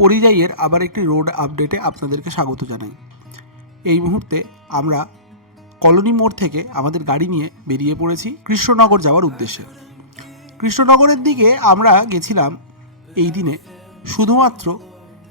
পরিযায়ীর আবার একটি রোড আপডেটে আপনাদেরকে স্বাগত জানাই। এই মুহূর্তে আমরা কলোনি মোড় থেকে আমাদের গাড়ি নিয়ে বেরিয়ে পড়েছি কৃষ্ণনগর যাওয়ার উদ্দেশ্যে। কৃষ্ণনগরের দিকে আমরা গেছিলাম এই দিনে শুধুমাত্র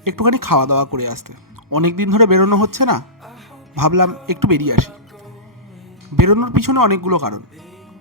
একটুখানি খাওয়া দাওয়া করে আসতে। অনেক দিন ধরে বেরোনো হচ্ছে না, ভাবলাম একটু বেরিয়ে আসি। বেরোনোর পিছনে অনেকগুলো কারণ।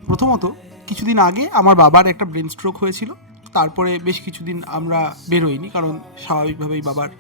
প্রথমত, কিছুদিন আগে আমার বাবার একটা ব্রেন স্ট্রোক হয়েছিল। তারপরে বেশ কিছুদিন আমরা বেরোইনি, কারণ স্বাভাবিকভাবেই বাবার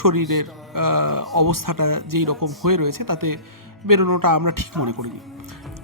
শরীরের অবস্থাটা যেই রকম হয়ে রয়েছে তাতে বেরোনোটা আমরা ঠিক মনে করিনি।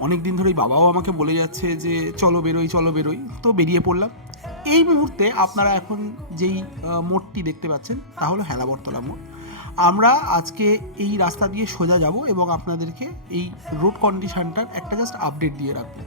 অনেক দিন ধরেই বাবাও আমাকে বলে যাচ্ছে যে চলো বেরোই, তো বেরিয়ে পড়লাম। এই মুহূর্তে আপনারা এখন যেই মোড়টি দেখতে পাচ্ছেন তা হলো হেলাবরতলা মোড়। আমরা আজকে এই রাস্তা দিয়ে সোজা যাব এবং আপনাদেরকে এই রোড কন্ডিশনটার একটা জাস্ট আপডেট দিয়ে রাখবো।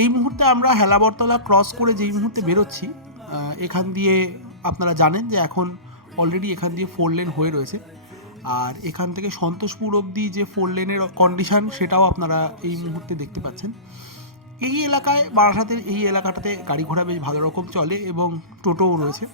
এই মুহূর্তে আমরা হেলাবরতলা ক্রস করে যেই মুহূর্তে বেরোচ্ছি, এখান দিয়ে আপনারা জানেন যে এখন অলরেডি এখান দিয়ে 4 লেন হয়ে রয়েছে। আর এখান থেকে সন্তোষপুর অবধি যে 4 লেনের কন্ডিশন সেটাও আপনারা এই মুহূর্তে দেখতে পাচ্ছেন। এই এলাকায়, বারাসাতের এই এলাকাটাতে গাড়ি ঘোড়া বেশ ভালো রকম চলে এবং টোটোও রয়েছে।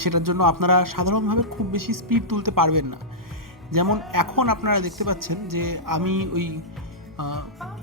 সেটার জন্য আপনারা সাধারণভাবে খুব বেশি স্পিড তুলতে পারবেন না। যেমন এখন আপনারা দেখতে পাচ্ছেন যে আমি ওই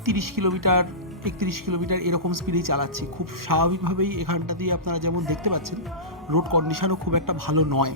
30 কিলোমিটার 31 কিলোমিটার এরকম স্পিডেই চালাচ্ছি। খুব স্বাভাবিকভাবেই এখানটা দিয়ে আপনারা যেমন দেখতে পাচ্ছেন রোড কন্ডিশনও খুব একটা ভালো নয়,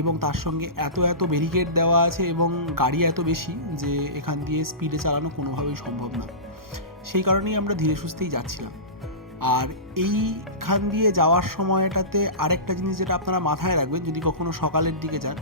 এবং তার সঙ্গে এত ব্যারিকেড দেওয়া আছে এবং গাড়ি এত বেশি যে এখান দিয়ে স্পিডে চালানো কোনোভাবেই সম্ভব না। সেই কারণেই আমরা ধীরে সুস্থেই যাচ্ছিলাম। আর এইখান দিয়ে যাওয়ার সময়টাতে আরেকটা জিনিস যেটা আপনারা মাথায় রাখবেন, যদি কখনো সকালের দিকে যান,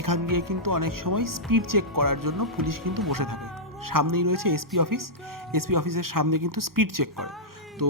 এখান দিয়ে কিন্তু অনেক সময় স্পিড চেক করার জন্য পুলিশ কিন্তু বসে থাকে। সামনেই রয়েছে এসপি অফিসের সামনে কিন্তু স্পিড চেক করে। তো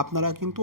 আপনারা কিন্তু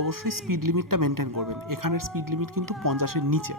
অবশ্যই স্পিড লিমিটটা মেনটেন করবেন। এখানের স্পিড লিমিট কিন্তু 50-এর নিচে।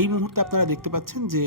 এই মুহূর্তে আপনারা দেখতে পাচ্ছেন যে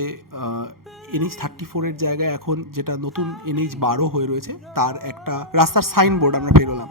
NH 34-এর জায়গায় এখন যেটা নতুন NH 12 হয়ে রয়েছে তার একটা রাস্তার সাইনবোর্ড আমরা পেরোলাম।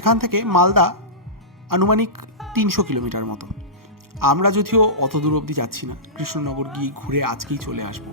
এখান থেকে মালদা আনুমানিক 300 কিলোমিটার মতো। আমরা যদিও অত দূর অবধি যাচ্ছি না, কৃষ্ণনগর গিয়ে ঘুরে আজকেই চলে আসবো।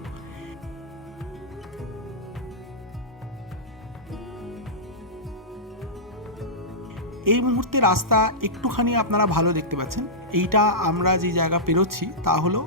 এই মুহূর্তে রাস্তা একটুখানি আপনারা ভালো দেখতে পাচ্ছেন। এইটা আমরা যে জায়গা পেরোচ্ছি তা হলো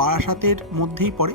বারাসাতের মধ্যেই পড়ে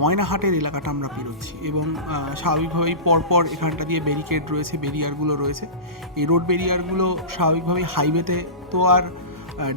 ময়নাহাটের এলাকাটা আমরা পেরোচ্ছি এবং স্বাভাবিকভাবেই পরপর এখানটা দিয়ে ব্যারিকেড রয়েছে, ব্যারিয়ারগুলো রয়েছে। এই রোড ব্যারিয়ারগুলো স্বাভাবিকভাবেই হাইওয়েতে তো আর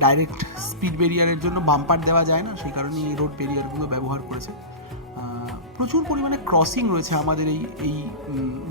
ডাইরেক্ট স্পিড ব্যারিয়ারের জন্য বাম্পার দেওয়া যায় না, সেই কারণে এই রোড ব্যারিয়ারগুলো ব্যবহার করেছে। প্রচুর পরিমাণে ক্রসিং রয়েছে আমাদের এই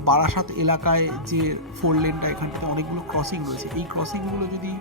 বারাসাত এলাকায়। যে 4 লেনটা, এখানটাতে অনেকগুলো ক্রসিং রয়েছে। এই ক্রসিংগুলো যদি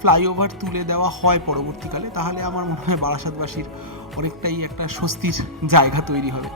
ফ্লাইওভার তুলে দেওয়া হয় পরবর্তীকালে, তাহলে আমার মনে হয় বারাসাতবাসীর অনেকটাই একটা স্বস্তির জায়গা তৈরি হবে।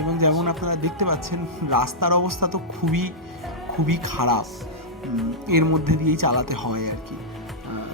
এবং যেমন আপনারা দেখতে পাচ্ছেন রাস্তার অবস্থা তো খুবই খারাপ, এর মধ্যে দিয়েই চালাতে হয় আর কি।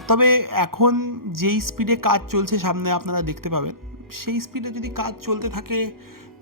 তবে এখন যেই স্পিডে কাজ চলছে সামনে আপনারা দেখতে পাবেন, সেই স্পিডে যদি কাজ চলতে থাকে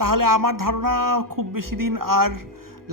তাহলে আমার ধারণা খুব বেশি দিন আর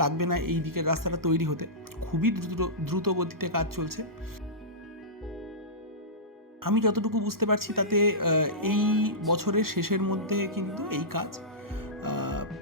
লাগবে না এই দিকের রাস্তাটা তৈরি হতে। খুবই দ্রুত গতিতে কাজ চলছে। আমি যতটুকু বুঝতে পারছি তাতে এই বছরের শেষের মধ্যে কিন্তু এই কাজ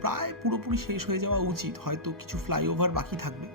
প্রায় পুরোপুরি শেষ হয়ে যাওয়া উচিত। হয়তো কিছু ফ্লাইওভার বাকি থাকবে,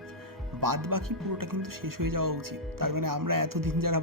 বাদ বাকি পুরোটা কিন্তু শেষ হয়ে যাওয়া উচিত। তার মানে আমরা এতদিন যারা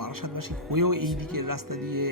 বারাসাতবাসী হয়েও এই দিকের রাস্তা দিয়ে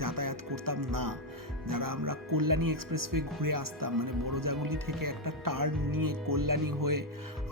যাতায়াত করতাম না, যারা আমরা কল্যাণী এক্সপ্রেসওয়ে ঘুরে আসতাম, মানে বড়জাগুলি থেকে একটা টার্ন নিয়ে কল্যাণী হয়ে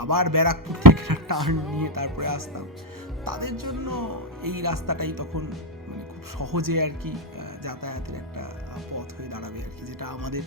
আবার ব্যারাকপুর থেকে একটা টার্ন নিয়ে তারপরে আসতাম, তাদের জন্য এই রাস্তাটাই তখন মানে খুব সহজে আর কি যাতায়াতের একটা পথ হয়ে দাঁড়াবে আর কি, যেটা আমাদের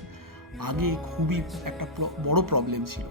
আগে খুবই একটা বড় প্রবলেম ছিল।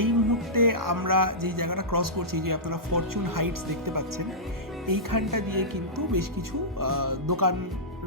এই মুহূর্তে আমরা যেই জায়গাটা ক্রস করছি, যে আপনারা ফরচুন হাইটস দেখতে পাচ্ছেন, এইখানটা দিয়ে কিন্তু বেশ কিছু দোকান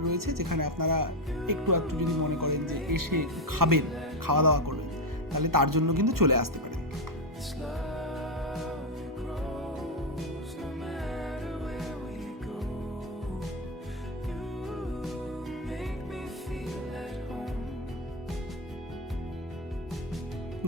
রয়েছে, যেখানে আপনারা একটু যদি মনে করেন যে এসে খাওয়া দাওয়া করবেন, তাহলে তার জন্য কিন্তু চলে আসতে পারেন।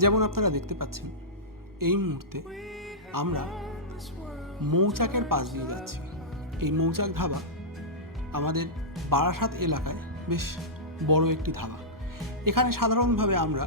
যেমন আপনারা দেখতে পাচ্ছেন এই মুহূর্তে আমরা মৌচাকের পাশ দিয়ে যাচ্ছি। এই মৌচাক ধাবা আমাদের বারাসাত এলাকায় বেশ বড় একটি ধাবা। এখানে সাধারণভাবে আমরা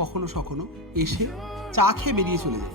কখনো এসে চা খেয়ে বেরিয়ে চলে যাই।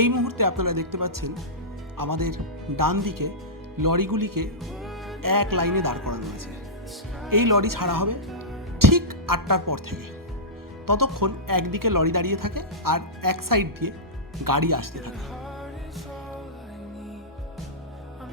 এই মুহূর্তে আপনারা দেখতে পাচ্ছেন আমাদের ডান দিকে লরিগুলিকে এক লাইনে দাঁড় করানো আছে। এই লরি ছাড়া হবে ঠিক 8টার পর থেকে। ততক্ষণ একদিকে লরি দাঁড়িয়ে থাকে আর এক সাইড দিয়ে গাড়ি আসতে থাকে।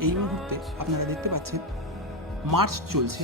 এই মুহূর্তে আপনারা দেখতে পাচ্ছেন মার্চ চলছে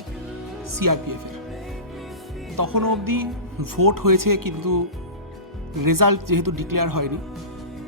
সিআরপিএফের। তখনও অবধি ভোট হয়েছে, কিন্তু রেজাল্ট যেহেতু ডিক্লেয়ার হয়নি,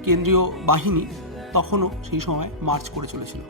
কেন্দ্রীয় বাহিনী তখনও সেই সময় মার্চ করে চলেছিল।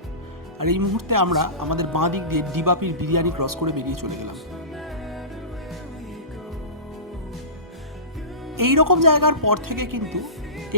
আর এই মুহূর্তে আমরা আমাদের বাঁ দিক দিয়ে ডিবাপির বিরিয়ানি ক্রস করে বেরিয়ে চলে গেলাম। এই রকম জায়গার পর থেকে কিন্তু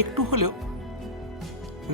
একটু হলেও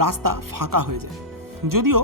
রাস্তা ফাঁকা হয়ে যায়। যদিও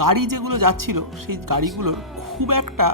গাড়ি যেগুলো যাচ্ছিল সেই গাড়িগুলোর খুব একটা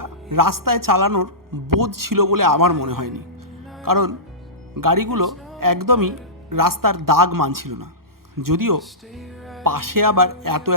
রাস্তায় চালানোর বোধ ছিল বলে আমার মনে হয়নি, কারণ গাড়িগুলো একদমই রাস্তার দাগ মানছিল না। যদিও পাশে আবার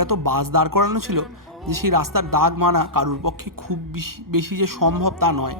এত বাস দাঁড় করানো ছিল যে সেই রাস্তার দাগ মানা কারোর পক্ষে খুব বেশি যে সম্ভব তা নয়।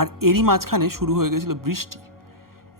আর এরই মাঝখানে শুরু হয়ে গেছিল বৃষ্টি।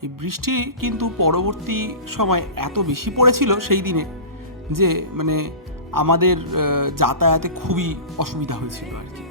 এই বৃষ্টি কিন্তু পরবর্তী সময় এত বেশি পড়েছিল সেই দিনে যে মানে আমাদের যাতায়াতে খুবই অসুবিধা হয়েছিল আর কি।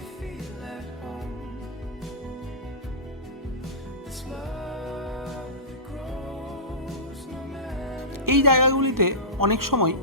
এই জায়গাগুলিতে অনেক সময়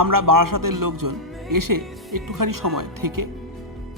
আমরা বারাসাতের লোকজন এসে একটুখানি সময় থেকে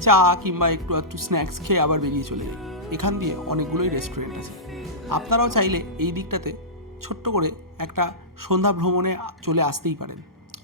চা কিংবা একটু স্ন্যাক্স খেয়ে আবার বেরিয়ে চলে যাই। এখান দিয়ে অনেকগুলোই রেস্টুরেন্ট আছে। আপনারাও চাইলে এই দিকটাতে ছোট্ট করে একটা সন্ধ্যা ভ্রমণে চলে আসতেই পারেন।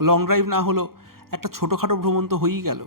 লং ড্রাইভ না হলেও একটা ছোটোখাটো ভ্রমণ তো হয়েই গেল।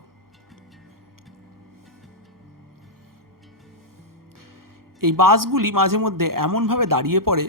এই বাসগুলি মাঝে মধ্যে এমনভাবে দাঁড়িয়ে পড়ে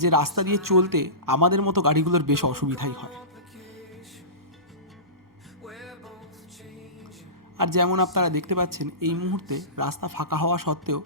যে রাস্তা দিয়ে চলতে আমাদের মতো গাড়িগুলোর বেশ অসুবিধাই হয়। আর যেমন আপনারা দেখতে পাচ্ছেন এই মুহূর্তে রাস্তা ফাঁকা হওয়া সত্ত্বেও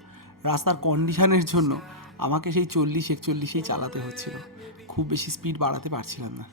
রাস্তার কন্ডিশনের জন্য আমাকে সেই 40-41 চালাতে হচ্ছিল, খুব বেশি স্পিড বাড়াতে পারছিলাম না।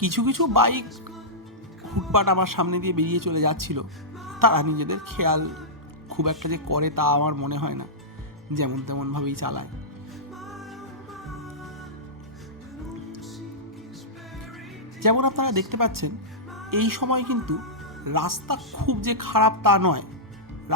কিছু কিছু বাইক ফুটপাত আমার সামনে দিয়ে বেরিয়ে চলে যাচ্ছিল, তারা নিজেদের খেয়াল খুব একটা যে করে তা আমার মনে হয় না, যেমন তেমনভাবেই চালায়। যেমন আপনারা দেখতে পাচ্ছেন এই সময় কিন্তু রাস্তা খুব যে খারাপ তা নয়,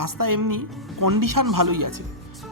রাস্তা এমনি কন্ডিশন ভালোই আছে।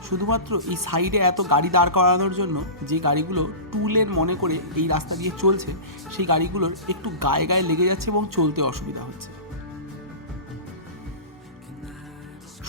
শুধুমাত্র এই সাইডে এত গাড়ি দাঁড় করানোর জন্য যে গাড়িগুলো টু লেন মনে করে এই রাস্তা দিয়ে চলছে সেই গাড়িগুলোর একটু গায়ে গায়ে লেগে যাচ্ছে এবং চলতে অসুবিধা হচ্ছে।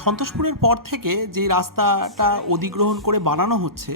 সন্তোষপুরের পর থেকে যে রাস্তাটা অধিগ্রহণ করে বানানো হচ্ছে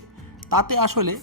তাতে আসলে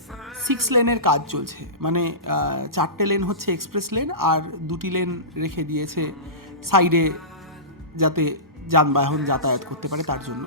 6 লেনের কাজ চলছে, মানে 4টে লেন হচ্ছে এক্সপ্রেস লেন আর 2টি লেন রেখে দিয়েছে সাইডে যাতে যানবাহন যাতায়াত করতে পারে তার জন্য।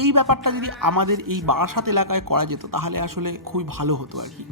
এই ব্যাপারটা যদি আমাদের এই বারাসাত এলাকায় করা যেত তাহলে আসলে খুবই ভালো হতো আর কি।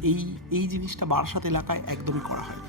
এই জিনিসটা বারাসাত এলাকায় একদমই করা হয়।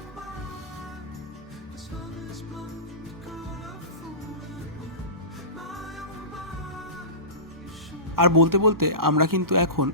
আর বলতে বলতে আমরা কিন্তু এখন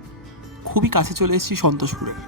খুবই কাছে চলে এসেছি সন্তোষপুরের।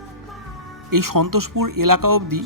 এই সন্তোষপুর এলাকা অবধি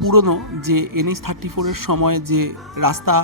পুরনো যে NH-34-এর সময় যে রাস্তা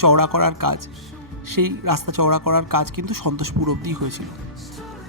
চওড়া করার কাজ, সেই রাস্তা চওড়া করার কাজ কিন্তু সন্তোষপুর অবধি হয়েছিল।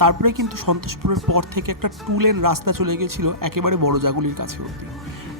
তারপরে কিন্তু সন্তোষপুরের পর থেকে একটা 2 লেন রাস্তা চলে গেছিলো একেবারে বড়জাগুলির কাছে অবধি।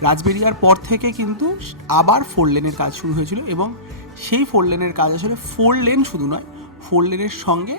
রাজবেরিয়ার পর থেকে কিন্তু আবার 4 লেনের কাজ শুরু হয়েছিল এবং সেই 4 লেনের কাজ আসলে 4 লেন শুধু নয়, 4 লেনের সঙ্গে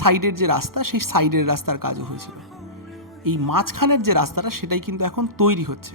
সাইডের যে রাস্তা সেই সাইডের রাস্তার কাজও হয়েছিল। এই মাঝখানের যে রাস্তাটা সেটাই কিন্তু এখন তৈরি হচ্ছে,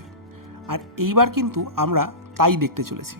আর এইবার কিন্তু আমরা তাই দেখতে চলেছি।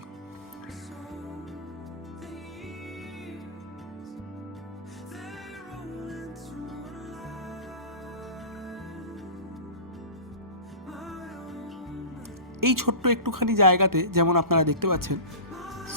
এই ছোট্ট একটুখানি জায়গাতে যেমন আপনারা দেখতে পাচ্ছেন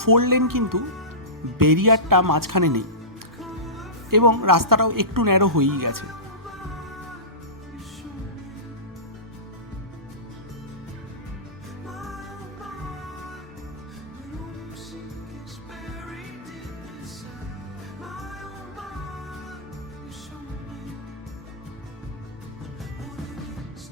4 লেন কিন্তু ব্যারিয়ারটা মাঝখানে নেই এবং রাস্তাটাও একটু ন্যারো হয়েই গেছে।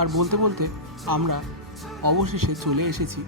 আর বলতে বলতে আমরা অবশেষে চলে এসেছি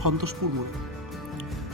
সন্তোষপুর মোড়ে।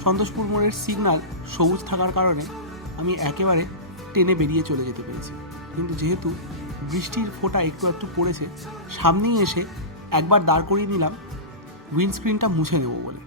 সন্তোষপুর মোড়ের সিগন্যাল সবুজ থাকার কারণে আমি একেবারে টেনে বেরিয়ে চলে যেতে পেরেছি, কিন্তু যেহেতু বৃষ্টির ফোঁটা একটু একটু পড়েছে, সামনেই এসে একবার দাঁড় করিয়ে নিলাম উইন্ডস্ক্রিনটা মুছে নেবো বলে।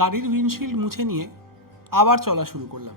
গাড়ির উইন্ডশিল্ড মুছে নিয়ে আবার চলা শুরু করলাম।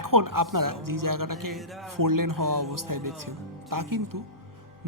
এখন আপনারা যে জায়গাটাকে 4 লেন হওয়া অবস্থায় দেখছেন তা কিন্তু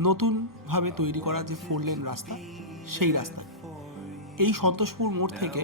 নতুনভাবে তৈরি করা যে 4 লেন রাস্তা, সেই রাস্তা। এই সন্তোষপুর মোড় থেকে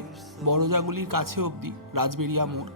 বড়জাগুলির কাছে অবধি রাজবেরিয়া মোড়,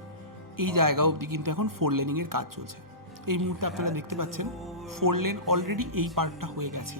এই জায়গা অবধি কিন্তু এখন 4 লেনিংয়ের কাজ চলছে। এই মুহূর্তে আপনারা দেখতে পাচ্ছেন 4 লেন অলরেডি এই পার্টটা হয়ে গেছে।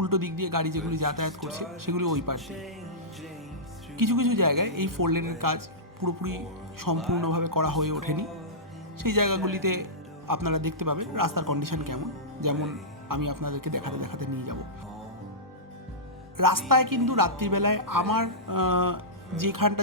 উল্টো দিক দিয়ে গাড়ি যেগুলি যাতায়াত করছে সেগুলি ওই পাশে। কিছু কিছু জায়গায় এই 4 লেনের কাজ পুরোপুরি সম্পূর্ণভাবে করা হয়ে ওঠেনি। সেই জায়গাগুলিতে আপনারা দেখতে পাবেন রাস্তার কন্ডিশন কেমন, যেমন আমি আপনাদেরকে দেখাতে দেখাতে নিয়ে যাব। রাস্তায় কিন্তু রাত্রিবেলায় আমার যেখানটা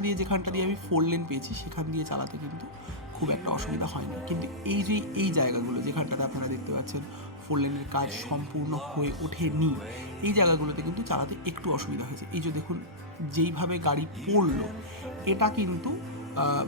দিয়ে আমি 4 লেন পেয়েছি সেখান দিয়ে চালাতে কিন্তু খুব একটা অসুবিধা হয়নি, কিন্তু এই জায়গাগুলো যেখানটাতে আপনারা দেখতে পাচ্ছেন 4 লেনের কাজ সম্পূর্ণ হয়ে ওঠেনি, এই জায়গাগুলোতে কিন্তু চালাতে একটু অসুবিধা হয়েছে। এই যে দেখুন যেইভাবে গাড়ি পড়লো, এটা কিন্তু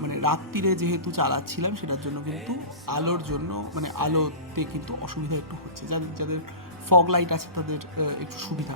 মানে রাত্রিরে যেহেতু চালাচ্ছিলাম সেটার জন্য কিন্তু আলোর জন্য মানে আলোতে কিন্তু অসুবিধা একটু হচ্ছে। যাদের ফগ লাইট আছে তাদের একটু সুবিধা।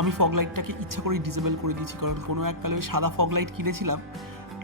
আমি ফগ লাইটটাকে ইচ্ছা করে ডিসেবল করে দিয়েছি, কারণ কোনো এককালে ওই সাদা ফগ লাইট কিনেছিলাম,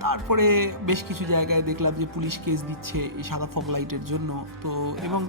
তারপরে বেশ কিছু জায়গায় দেখলাম যে পুলিশ কেস দিচ্ছে এই সাদা ফগ লাইটের জন্য। তো এবং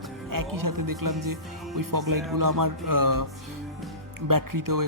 একই সাথে দেখলাম যে ওই ফগ লাইটগুলো আমার ব্যাটারিতেও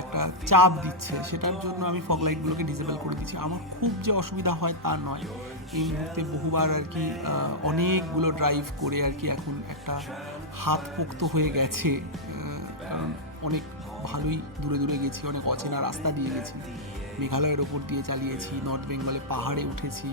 একটা চাপ দিচ্ছে, সেটার জন্য আমি ফগ লাইটগুলোকে ডিসেবল করে দিচ্ছি। আমার খুব যে অসুবিধা হয় তা নয়, এই মুহূর্তে বহুবার আর কি অনেকগুলো ড্রাইভ করে আর কি এখন একটা হাত পোক্ত হয়ে গেছে, কারণ অনেক ভালোই দূরে দূরে গেছি, অনেক অচেনা রাস্তা দিয়ে গেছি, মেঘালয়ের ওপর দিয়ে চালিয়েছি, নর্থ বেঙ্গলে পাহাড়ে উঠেছি,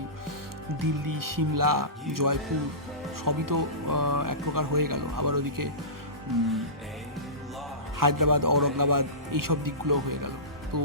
দিল্লি, সিমলা, জয়পুর সবই তো এক প্রকার হয়ে গেল, আবার ওদিকে হায়দ্রাবাদ, ঔরঙ্গাবাদ এইসব দিকগুলোও হয়ে গেল। তো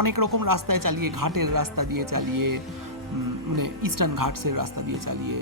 অনেক রকম রাস্তায় চালিয়ে, ঘাটের রাস্তা দিয়ে চালিয়ে, মানে ইস্টার্ন ঘাটসের রাস্তা দিয়ে চালিয়ে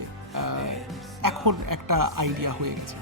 এখন একটা আইডিয়া হয়ে গেছে।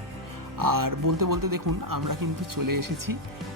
আর বলতে বলতে দেখুন আমরা কিন্তু চলে এসেছি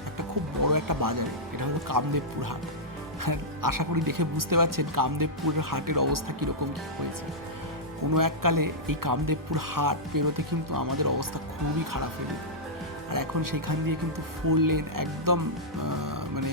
একটা খুব বড় একটা বাজারে, এটা হলো কামদেবপুর হাট। আশা করি দেখে বুঝতে পারছেন কামদেবপুরের হাটের অবস্থা কীরকম কী হয়েছে। কোনো এককালে এই কামদেবপুর হাট পেরোতে কিন্তু আমাদের অবস্থা খুবই খারাপ হয়ে যেত, আর এখন সেখান দিয়ে কিন্তু 4 লেন একদম মানে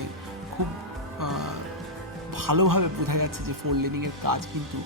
খুব ভালোভাবে বোঝা যাচ্ছে যে 4 লেনিংয়ের কাজ কিন্তু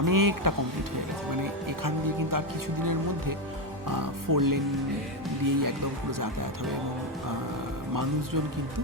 অনেকটা কমপ্লিট হয়ে গেছে। মানে এখান দিয়ে কিন্তু আর কিছুদিনের মধ্যে 4 লেন দিয়েই একদম পুরো যাতায়াত হবে, এবং মানুষজন কিন্তু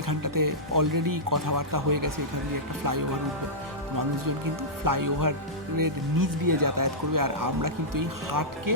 এখানটাতে অলরেডি কথাবার্তা হয়ে গেছে, এখান দিয়ে একটা ফ্লাইওভার উঠবে, মানুষজন কিন্তু ফ্লাইওভারের নিচ দিয়ে যাতায়াত করবে, আর আমরা কিন্তু এই হাটকে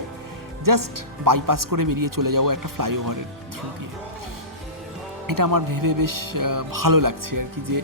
জাস্ট বাইপাস করে বেরিয়ে চলে যাবো একটা ফ্লাইওভারের থ্রু দিয়ে। এটা আমার ভেবে বেশ ভালো লাগছে আর কি, যে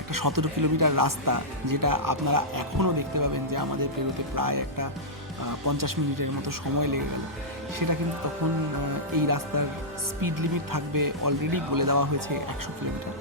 একটা 17 কিলোমিটার রাস্তা, যেটা আপনারা এখনও দেখতে পাবেন যে আমাদের পেরোতে প্রায় একটা 50 মিনিটের মতো সময় লেগে গেল, সেটা কিন্তু তখন এই রাস্তার স্পিড লিমিট থাকবে অলরেডি বলে দেওয়া হয়েছে 100 কিলোমিটার।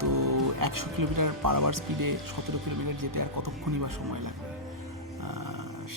তো 100 কিলোমিটার পার আওয়ার স্পিডে 17 কিলোমিটার যেতে আর কতক্ষণই বা সময় লাগবে।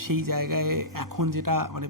সেই জায়গায় এখন যেটা মানে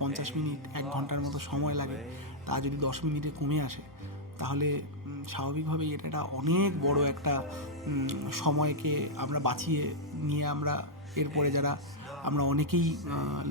50 মিনিট 1 ঘন্টার মতো সময় লাগে, তা যদি 10 মিনিটে কমে আসে, তাহলে স্বাভাবিকভাবেই এটা অনেক বড় একটা সময়কে আমরা বাঁচিয়ে নিয়ে আমরা এরপরে আমরা অনেকেই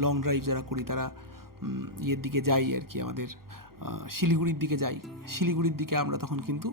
লং ড্রাইভ যারা করি তারা ইয়ের দিকে যাই আর কি, আমাদের শিলিগুড়ির দিকে যাই, শিলিগুড়ির দিকে আমরা তখন কিন্তু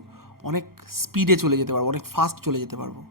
অনেক স্পিডে চলে যেতে পারবো, অনেক ফাস্ট চলে যেতে পারবো,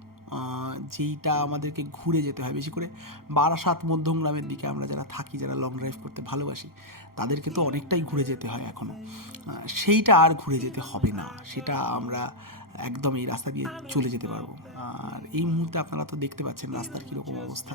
যেইটা আমাদেরকে ঘুরে যেতে হয়। বেশি করে বারাসাত মধ্যমগ্রামের দিকে আমরা যারা থাকি, যারা লং ড্রাইভ করতে ভালোবাসি, তাদেরকে তো অনেকটাই ঘুরে যেতে হয় এখনও, সেইটা আর ঘুরে যেতে হবে না, সেটা আমরা একদম এই রাস্তা দিয়ে চলে যেতে পারবো। আর এই মুহূর্তে আপনারা তো দেখতে পাচ্ছেন রাস্তার কীরকম অবস্থা।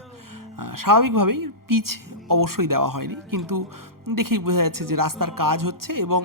স্বাভাবিকভাবেই পিচ অবশ্যই দেওয়া হয়নি, কিন্তু দেখেই বোঝা যাচ্ছে যে রাস্তার কাজ হচ্ছে, এবং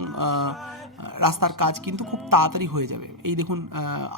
রাস্তার কাজ কিন্তু খুব তাড়াতাড়ি হয়ে যাবে। এই দেখুন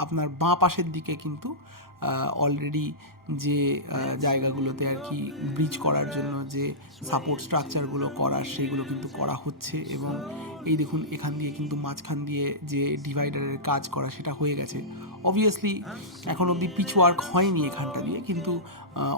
আপনার বাঁ পাশের দিকে কিন্তু অলরেডি যে জায়গাগুলোতে আর কি ব্রিজ করার জন্য যে সাপোর্ট স্ট্রাকচারগুলো করার সেইগুলো কিন্তু করা হচ্ছে, এবং এই দেখুন এখান দিয়ে কিন্তু মাঝখান দিয়ে যে ডিভাইডারের কাজ করা সেটা হয়ে গেছে। অবভিয়াসলি এখন অবধি পিচ ওয়ার্ক হয়নি এখানটা দিয়ে, কিন্তু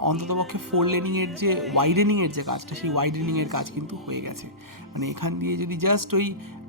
অন্ততপক্ষে 4 লেনিংয়ের যে ওয়াইডেনিংয়ের যে কাজটা, সেই ওয়াইডেনিংয়ের কাজ কিন্তু হয়ে গেছে। মানে এখান দিয়ে যদি জাস্ট ওই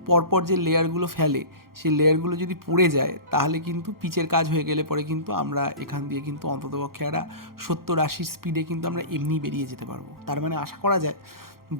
পরপর যে লেয়ারগুলো ফেলে সেই লেয়ারগুলো যদি পুড়ে যায় তাহলে কিন্তু পিচের কাজ হয়ে গেলে পরে কিন্তু আমরা এখান দিয়ে কিন্তু অন্ততপক্ষে একটা 70-80 স্পিডে কিন্তু আমরা এমনি বেরিয়ে যেতে পারবো। তার মানে আশা করা যায়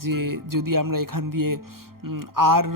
যে যদি আমরা এখান দিয়ে আর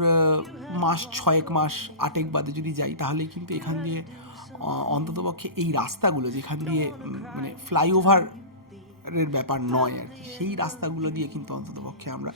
মাস 6 মাস 8 বাদে যদি যাই তাহলে কিন্তু এখান দিয়ে অন্ততপক্ষে এই রাস্তাগুলো যেখান দিয়ে মানে ফ্লাইওভারের ব্যাপার নয় আর কি, সেই রাস্তাগুলো দিয়ে কিন্তু অন্ততপক্ষে আমরা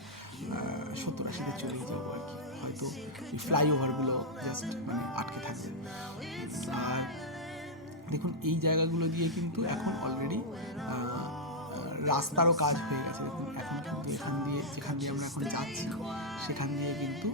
70-80-তে চলে যাবো আর কি। হয়তো এই ফ্লাইওভারগুলো জাস্ট মানে আটকে থাকবে। আর দেখুন এই জায়গাগুলো দিয়ে কিন্তু এখন অলরেডি রাস্তারও কাজ হয়ে গেছে। দেখুন এখন কিন্তু এখান দিয়ে যেখান দিয়ে আমরা এখন যাচ্ছি সেখান দিয়ে কিন্তু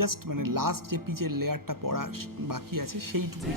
জাস্ট মানে লাস্ট যে পিচের লেয়ারটা পড়া বাকি আছে সেইটুকুই,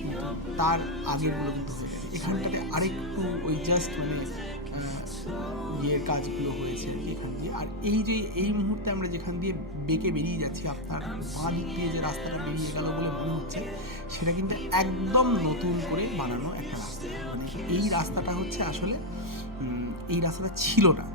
কিন্তু তার আগেরগুলো কিন্তু হয়ে গেছে। এখানটাতে আরেকটু ওই জাস্ট মানে ইয়ের কাজগুলো হয়েছে এখান দিয়ে। আর এই যে এই মুহূর্তে আমরা যেখান দিয়ে বেঁকে বেরিয়ে যাচ্ছি, আপনার বাঁ দিক দিয়ে যে রাস্তাটা বেরিয়ে গেল বলে মনে হচ্ছে সেটা কিন্তু একদম নতুন করে বানানো একটা রাস্তা। মানে এই রাস্তাটা হচ্ছে আসলে এই রাস্তাটা ছিল না,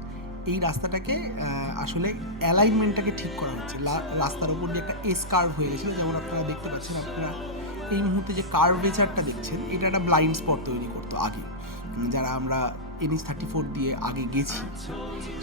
এই রাস্তাটাকে আসলে অ্যালাইনমেন্টটাকে ঠিক করা হচ্ছে। রাস্তার উপর দিয়ে একটা এস কার্ভ হয়ে গেছিলো, যেমন আপনারা দেখতে পাচ্ছেন। আপনারা এই মুহূর্তে যে কার্ভেচারটা দেখছেন এটা একটা ব্লাইন্ড স্পট তৈরি করতো আগে, যারা আমরা NH 34 দিয়ে আগে গেছি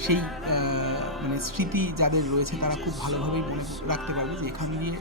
সেই মানে স্মৃতি যাদের রয়েছে তারা খুব ভালোভাবেই মনে রাখতে পারবে যে এখান দিয়ে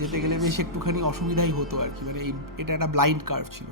যেতে গেলে বেশ একটুখানি অসুবিধাই হতো আর কি। মানে এটা একটা ব্লাইন্ড কার্ভ ছিল,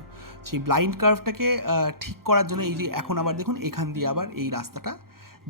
সেই ব্লাইন্ড কার্ভটাকে ঠিক করার জন্য এই যে এখন আবার দেখুন এখান দিয়ে আবার এই রাস্তাটা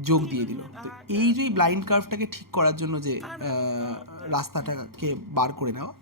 যোগ দিয়ে দিল। তো এই যে ব্লাইন্ড কার্ভটাকে ঠিক করার জন্য যে রাস্তাটাকে বার করে নেওয়া,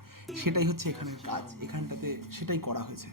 সেটাই হচ্ছে এখানের কাজ। এখানটাতে সেটাই করা হয়েছে।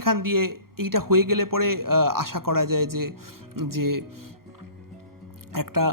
এখান দিয়ে এইটা হয়ে গেলে পরে আশা করা যায় যে যে একটা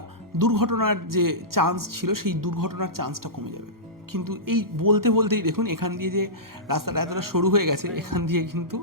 দুর্ঘটনার যে চান্স ছিল সেই দুর্ঘটনার চান্সটা কমে যাবে। কিন্তু এই বলতে বলতেই দেখুন এখান দিয়ে যে রাস্তাটা এতটা সরু হয়ে গেছে, এখান দিয়ে কিন্তু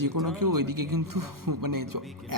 যে কোনো কেউ ওইদিকে কিন্তু মানে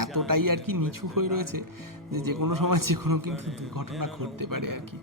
এতটাই আর কি নিচু হয়ে রয়েছে যে কোনো সময় যে কোনো কিন্তু দুর্ঘটনা ঘটতে পারে আর কি।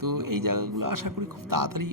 তো এই জায়গাগুলো আশা করি খুব তাড়াতাড়ি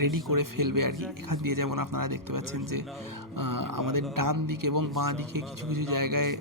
রেডি করে ফেলবে আর কি। এখান দিয়ে যেমন আপনারা দেখতে পাচ্ছেন যে আমাদের ডান দিকে এবং বাঁ দিকে কিছু কিছু জায়গায়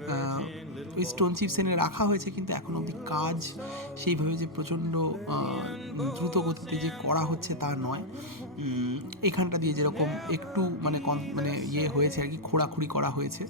ওই স্টোন চিপস এনে রাখা হয়েছে, কিন্তু এখন অবধি কাজ সেইভাবে যে প্রচণ্ড দ্রুত গতিতে যে করা হচ্ছে তা নয়। এখানটা দিয়ে যেরকম একটু মানে মানে ইয়ে হয়েছে আর কি, খোঁড়াখুড়ি করা হয়েছে।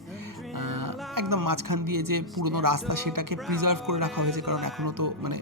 একদম মাঝখান দিয়ে যে পুরনো রাস্তা সেটাকে প্রিজার্ভ করে রাখা হয়েছে, কারণ এখনও তো মানে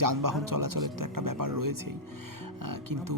যানবাহন চলাচলের তো একটা ব্যাপার রয়েছেই। কিন্তু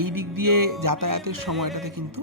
এই দিক দিয়ে যাতায়াতের সময়টাতে কিন্তু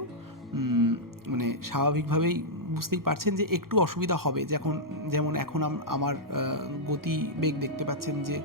মানে স্বাভাবিকভাবেই বুঝতেই পারছেন যে একটু অসুবিধা হবে। যেমন এখন আমার গতি বেগ দেখতে পাচ্ছেন যে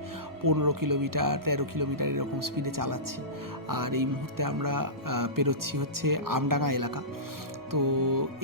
15 কিলোমিটার 13 কিলোমিটার এরকম স্পিডে চালাচ্ছি। আর এই মুহূর্তে আমরা পেরোচ্ছি হচ্ছে আমডাঙ্গা এলাকা। তো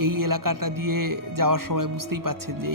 এই এলাকাটা দিয়ে যাওয়ার সময় বুঝতেই পাচ্ছেন যে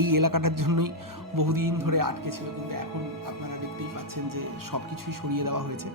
এই এলাকাটার জন্যই বহুদিন ধরে আটকে ছিল, কিন্তু এখন আপনারা দেখতেই পাচ্ছেন যে সব কিছুই সরিয়ে দেওয়া হয়েছে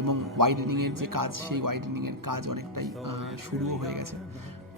এবং ওয়াইডেনিংয়ের যে কাজ সেই ওয়াইডেনিংয়ের কাজ অনেকটাই শুরুও হয়ে গেছে।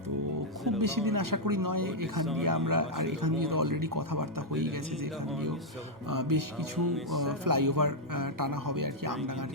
তো খুব বেশি দিন আশা করি নয় এখান দিয়ে আমরা, আর এখান দিয়ে তো অলরেডি কথাবার্তা হয়েই গেছে যে এখান দিয়েও বেশ কিছু ফ্লাইওভার টানা হবে আর কি আমডাঙ্গার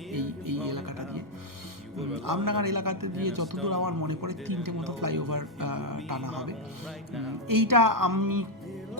এই এলাকাটা দিয়ে। আমডাঙ্গার এলাকাতে দিয়ে যতদূর আমার মনে পড়ে 3টে মতো ফ্লাইওভার টানা হবে। এইটা আমি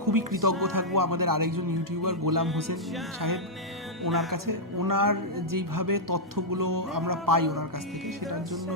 খুবই কৃতজ্ঞ থাকবো আমাদের আরেকজন ইউটিউবার গোলাম হোসেন সাহেব, ওনার কাছে। ওনার যেইভাবে তথ্যগুলো আমরা পাই ওনার কাছ থেকে, সেটার জন্য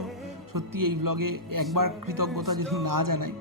সত্যি এই ব্লগে একবার কৃতজ্ঞতা যদি না জানাই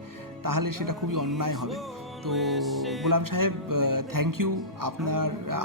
তাহলে সেটা খুবই অন্যায় হবে। তো গোলাম সাহেব, থ্যাংক ইউ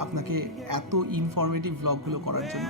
আপনাকে এত ইনফরমেটিভ ব্লগগুলো করার জন্য।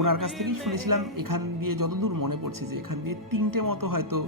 ওনার কাছ থেকেই শুনেছিলাম এখান দিয়ে যতদূর মনে পড়ছে যে এখান দিয়ে 3টে মতো হয়তো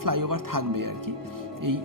ফ্লাইওভার থাকবে আর কি। এই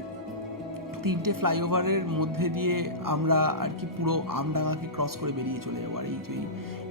3টে ফ্লাইওভারের মধ্যে দিয়ে আমরা আর কি পুরো আমডাঙ্গাকে ক্রস করে বেরিয়ে চলে যাবো। আর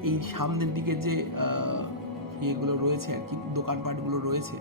এই সামনের দিকে যে ইয়েগুলো রয়েছে আর কি, দোকানপাটগুলো রয়েছে,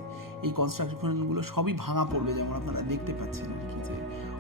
এই কনস্ট্রাকশনগুলো সবই ভাঙা পড়বে, যেমন আপনারা দেখতে পাচ্ছেন আর কি, যে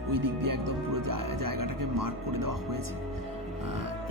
ওই দিক দিয়ে একদম পুরো জায়গাটাকে মার্ক করে দেওয়া হয়েছে।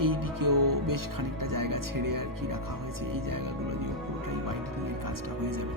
এই দিকেও বেশ খানিকটা জায়গা ছেড়ে আর কি রাখা হয়েছে। এই জায়গাগুলো দিয়ে পুরোটাই ওয়াইডেনিংয়ের কাজটা হয়ে যাবে।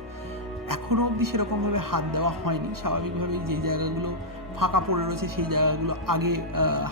এখনও অবধি সেরকমভাবে হাত দেওয়া হয়নি। স্বাভাবিকভাবেই যেই জায়গাগুলো ফাঁকা পড়ে রয়েছে সেই জায়গাগুলো আগে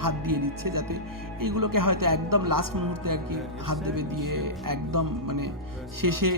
হাত দিয়ে দিচ্ছে, যাতে এইগুলোকে হয়তো একদম লাস্ট মুহূর্তে আর কি হাত দেবে, দিয়ে একদম মানে শেষে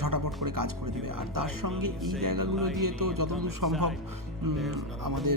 ঝটাপট করে কাজ করে দেবে। আর তার সঙ্গে এই জায়গাগুলো দিয়ে তো যতদূর সম্ভব আমাদের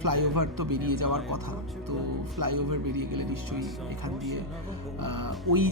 ফ্লাইওভার তো বেরিয়ে যাওয়ার কথা। তো ফ্লাইওভার বেরিয়ে গেলে নিশ্চয়ই এখান দিয়ে ওই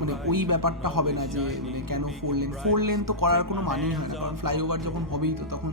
মানে ওই ব্যাপারটা হবে না যে মানে কেন 4 লেন তো করার কোনো মানেই হয় না, কারণ ফ্লাইওভার যখন হবেই তো তখন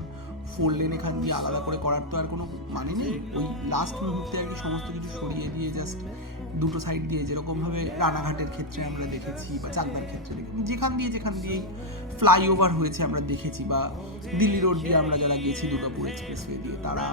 4 লেন এখান দিয়ে আলাদা করে করার তো আর কোনো মানে নেই। ওই লাস্ট মুহূর্তে আর কি সমস্ত কিছু সরিয়ে দিয়ে জাস্ট দুটো সাইড দিয়ে, যেরকমভাবে রানাঘাটের ক্ষেত্রে আমরা দেখেছি বা চাকদার ক্ষেত্রে দেখেছি, যেখান দিয়েই ফ্লাইওভার হয়েছে আমরা দেখেছি, বা দিল্লি রোড দিয়ে আমরা যারা গেছি দুর্গাপুর এক্সপ্রেসওয়ে দিয়ে, তারা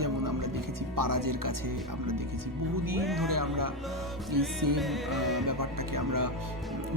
যেমন আমরা দেখেছি পারাজের কাছে আমরা দেখেছি বহুদিন ধরে আমরা এই সেম ব্যাপারটাকে আমরা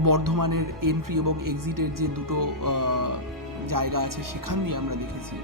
বর্ধমানের এন্ট্রি এবং এক্সিটের যে দুটো জায়গা আছে সেখান দিয়ে আমরা দেখেছি।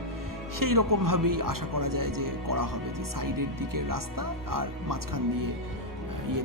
সেই রকমভাবেই আশা করা যায় যে করা হবে, যে সাইডের দিকের রাস্তা আর মাঝখান দিয়ে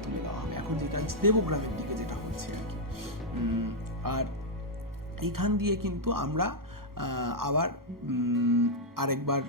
তুলে দেওয়া হবে। এখন যেটা দেবগ্রামের দিকে যেটা হচ্ছে আর কি। আর এইখান দিয়ে কিন্তু আমরা আবার আরেকবার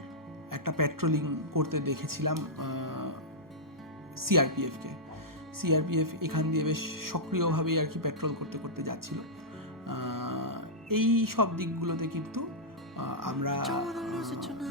একটা পেট্রোলিং করতে দেখেছিলাম সিআরপিএফ এখান দিয়ে বেশ সক্রিয়ভাবেই আর কি পেট্রোল করতে করতে যাচ্ছিল। এই সব দিকগুলোতে কিন্তু আমরা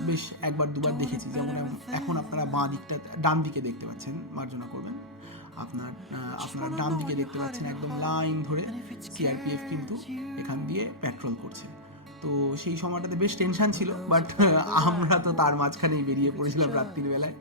বেশ একবার দুবার দেখেছি। যেমন এখন আপনারা ডান দিকে দেখতে পাচ্ছেন, মার্জনা করবেন, আপনারা ডান দিকে দেখতে পাচ্ছেন একদম লাইন ধরে সিআরপিএফ কিন্তু এখান দিয়ে পেট্রোল করছে। তো সেই সময়টাতে বেশ টেনশন ছিল, বাট আমরা তো তার মাঝখানেই বেরিয়ে পড়েছিলাম রাত্রির বেলায়।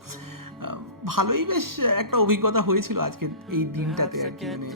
ভালোই বেশ একটা অভিজ্ঞতা হয়েছিল আজকে এই দিনটাতে আর কি। মানে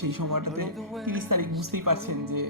সেই সময়টাতে 30 তারিখ, বুঝতেই পারছেন যে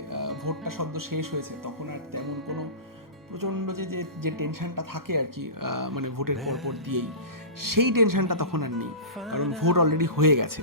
ভোটটা সদ্য শেষ হয়েছে, তখন আর তেমন কোনো প্রচণ্ড যে টেনশনটা থাকে আর কি, মানে ভোটের পরপর দিয়েই সেই টেনশনটা তখন আর নেই, কারণ ভোট অলরেডি হয়ে গেছে।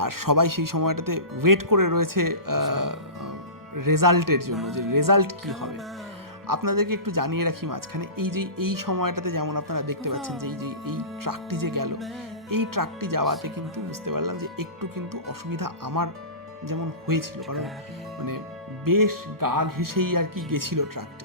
আর সবাই সেই সময়টাতে ওয়েট করে রয়েছে রেজাল্টের জন্য, যে রেজাল্ট কি হবে। আপনাদেরকে একটু জানিয়ে রাখি মাঝখানে, এই সময়টাতে যেমন আপনারা দেখতে পাচ্ছেন যে এই ট্রাকটি যে গেল, এই ট্রাকটি যাওয়াতে কিন্তু বুঝতে পারলাম যে একটু কিন্তু অসুবিধা আমার যেমন হয়েছিল, কারণ মানে বেশ গা ঘেঁষেই আর কি গেছিল ট্রাকটি।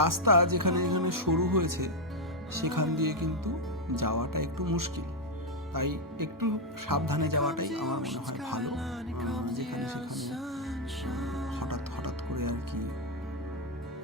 রাস্তা যেখানে যেখানে সরু হয়েছে সেখান দিয়ে কিন্তু যাওয়াটা একটু মুশকিল, তাই একটু সাবধানে যাওয়াটাই আমার মনে হয় ভালো। যেখানে সেখানে হঠাৎ করে আর কি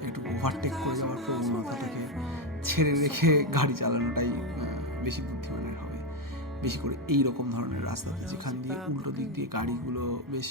একটু ওভারটেক করে যাওয়ার প্রবণতাটাকে ছেড়ে রেখে গাড়ি চালানোটাই বেশি বুদ্ধিমানের হবে, বেশি করে এই রকম ধরনের রাস্তাতে, যেখান দিয়ে উল্টো দিক দিয়ে গাড়িগুলো বেশ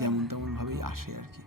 যেমন তেমনভাবেই আসে আর কি।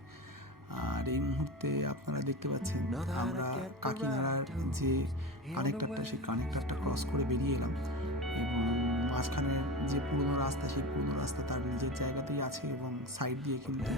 আর এই মুহূর্তে আপনারা দেখতে পাচ্ছেন আমরা কাকিনাড়ার যে কানেক্টরটা, সেই কানেক্টরটা ক্রস করে বেরিয়ে এলাম, এবং মাঝখানে যে পুরনো রাস্তা, সেই পুরনো রাস্তা তার নিজের জায়গাতেই আছে, এবং সাইড দিয়ে কিন্তু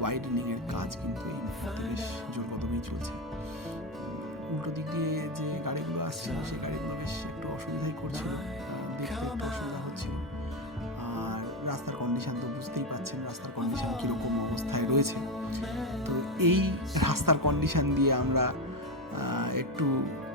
ওয়াইডেনিংয়ের কাজ কিন্তু এই মুহূর্তে বেশ জোরকদমেই চলছে। উল্টো দিক দিয়ে যে গাড়িগুলো আসছিল সেই গাড়িগুলো বেশ একটু অসুবিধাই করছিল, দেখতে একটু অসুবিধা হচ্ছিল। আর রাস্তার কন্ডিশন তো বুঝতেই পাচ্ছেন, রাস্তার কন্ডিশন কীরকম অবস্থায় রয়েছে। তো এই রাস্তার কন্ডিশন দিয়ে আমরা একটু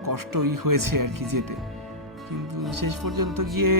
কষ্টই হয়েছে আর কি যেতে, কিন্তু শেষ পর্যন্ত গিয়ে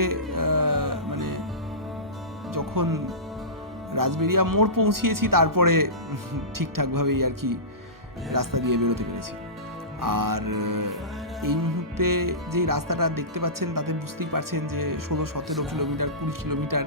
মানে যখন রাজবেরিয়া মোড় পৌঁছিয়েছি তারপরে ঠিকঠাকভাবেই আর কি রাস্তা দিয়ে বেরোতে পেরেছি। আর এই মুহূর্তে যে রাস্তাটা দেখতে পাচ্ছেন তাতে বুঝতেই পারছেন যে 16-17 কিলোমিটার 20 কিলোমিটার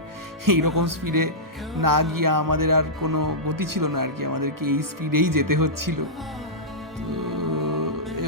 এইরকম স্পিডে না গিয়ে আমাদের আর কোনো গতি ছিল না আর কি, আমাদেরকে এই স্পিডেই যেতে হচ্ছিল।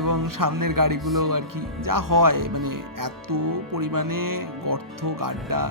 এবং সামনের গাড়িগুলো আর কি যা হয়, মানে এত পরিমাণে গর্ত গাড্ডা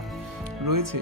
রয়েছে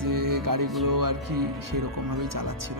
যে গাড়িগুলো আর কি সেরকমভাবেই চালাচ্ছিল।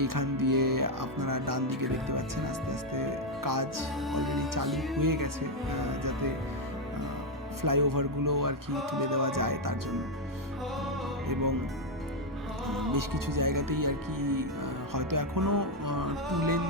এইখান দিয়ে আপনারা ডান দিকে দেখতে পাচ্ছেন আস্তে আস্তে কাজ অলরেডি চালু হয়ে গেছে, যাতে ফ্লাইওভারগুলো আর কি তুলে দেওয়া যায় তার জন্য। এবং বেশ কিছু জায়গাতেই আর কি হয়তো এখনও 2 লেন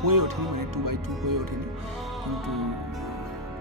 হয়ে ওঠেনি, মানে 2x2 হয়ে ওঠেনি, কিন্তু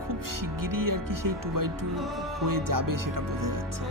খুব শিগগিরই আর কি সেই 2x2 হয়ে যাবে সেটা বোঝা যাচ্ছে।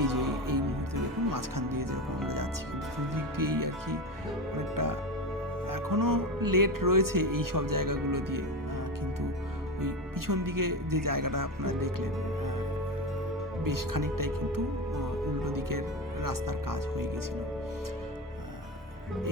এই যে এই মুহূর্তে দেখুন মাঝখান দিয়ে যেরকম আমরা যাচ্ছি, কিন্তু দুদিক দিয়েই আর কি অনেকটা এখনও লেট রয়েছে এই সব জায়গাগুলো দিয়ে, কিন্তু ওই পিছন দিকে যে জায়গাটা আপনারা দেখলেন বেশ খানিকটাই কিন্তু উল্টো দিকের রাস্তার কাজ হয়ে গেছিল।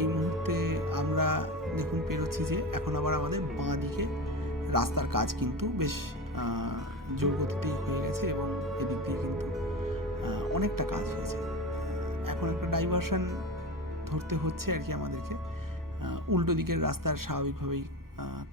এই মুহূর্তে আমরা দেখুন পেরোচ্ছি যে এখন আবার আমাদের বাঁ দিকে রাস্তার কাজ কিন্তু বেশ জোর গতিতেই হয়ে গেছে এবং এদিক দিয়ে কিন্তু অনেকটা কাজ হয়েছে। এখন একটা ডাইভারশন ধরতে হচ্ছে আর কি আমাদেরকে, উল্টো দিকের রাস্তার স্বাভাবিকভাবেই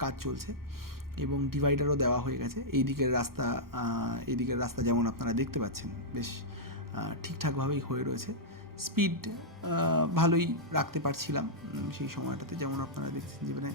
কাজ চলছে এবং ডিভাইডারও দেওয়া হয়ে গেছে। এই দিকের রাস্তা যেমন আপনারা দেখতে পাচ্ছেন বেশ ঠিকঠাকভাবেই হয়ে রয়েছে। স্পিড ভালোই রাখতে পারছিলাম সেই সময়টাতে, যেমন আপনারা দেখছেন যে মানে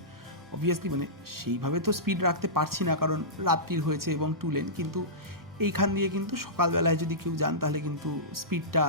অবভিয়াসলি মানে সেইভাবে তো স্পিড রাখতে পারছি না কারণ রাত্রির হয়েছে এবং 2 লেন, কিন্তু এইখান দিয়ে কিন্তু সকালবেলায় যদি কেউ যান তাহলে কিন্তু স্পিডটা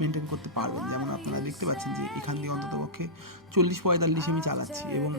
মেনটেন করতে পারবেন। যেমন আপনারা দেখতে পাচ্ছেন যে এখান দিয়ে অন্ততপক্ষে 40-45 আমি চালাচ্ছি এবং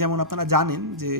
যেমন আপনারা জানেন যে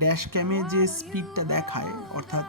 ড্যাশ ক্যামে যে স্পিডটা দেখায়, অর্থাৎ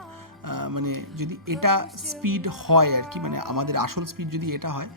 মানে যদি এটা স্পিড হয় আর কি, মানে আমাদের আসল স্পিড যদি এটা হয়,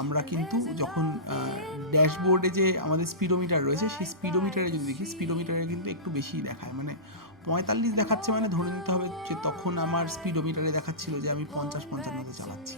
আমরা কিন্তু যখন ড্যাশবোর্ডে যে আমাদের স্পিডোমিটার রয়েছে সেই স্পিডোমিটারে যদি দেখি, স্পিডোমিটারে কিন্তু একটু বেশি দেখায়, মানে 45 দেখাচ্ছে, মানে ধরে নিতে হবে যে তখন আমার স্পিডোমিটারে দেখাচ্ছিল যে আমি 50-55 চালাচ্ছি।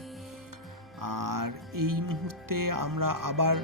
আর এই মুহূর্তে আমরা আবার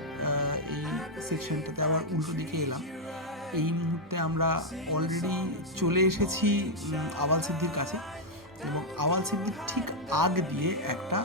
এই সেকশনটাতে আবার উল্টো দিকে এলাম। এই মুহূর্তে আমরা অলরেডি চলে এসেছি আওয়াল সিদ্ধির কাছে এবং আওয়াল সিদ্ধির ঠিক আগ দিয়ে একটা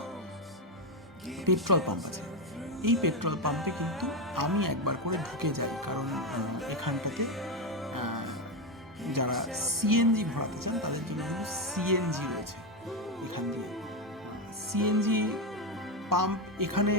পেট্রোল পাম্প আছে। এই পেট্রোল পাম্পে কিন্তু আমি একবার করে ঢুকে যাই, কারণ এখানটাতে যারা সিএনজি ভরাতে চান তাদের জন্য কিন্তু সিএনজি রয়েছে। এখান দিয়ে সিএনজি পাম্প এখানে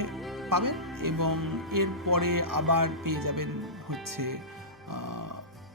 পাবেন এবং এরপরে আবার পেয়ে যাবেন হচ্ছে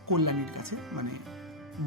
কল্যাণীর কাছে, মানে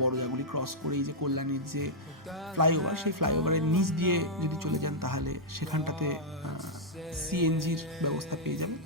বড়জাগুলি ক্রস করেই যে কল্যাণীর যে ফ্লাইওভার, সেই ফ্লাইওভারের নিচ দিয়ে যদি চলে যান তাহলে সেখানটাতে সিএনজির ব্যবস্থা পেয়ে যাবেন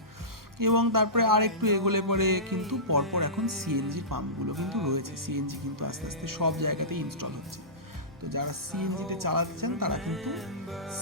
এবং তারপরে আর একটু এগোলে পরে কিন্তু পরপর এখন সিএনজির পাম্পগুলো কিন্তু রয়েছে। সিএনজি কিন্তু আস্তে আস্তে সব জায়গাতেই ইনস্টল হচ্ছে, তো যারা সিএনজিতে চালাতে চান তারা কিন্তু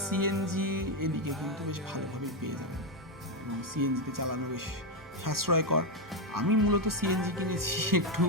সিএনজি এদিকে কিন্তু বেশ ভালোভাবেই পেয়ে যাবেন এবং সিএনজিতে চালানো বেশ সাশ্রয়কর। আমি মূলত সিএনজি কিনেছি একটু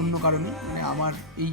অন্য কারণে, মানে আমার এই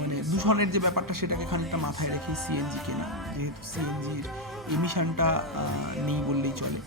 মানে দূষণের যে ব্যাপারটা সেটাকে খানিকটা মাথায় রেখে সিএনজি কেনা, যেহেতু সিএনজির এমিশনটা নেই বললেই চলে।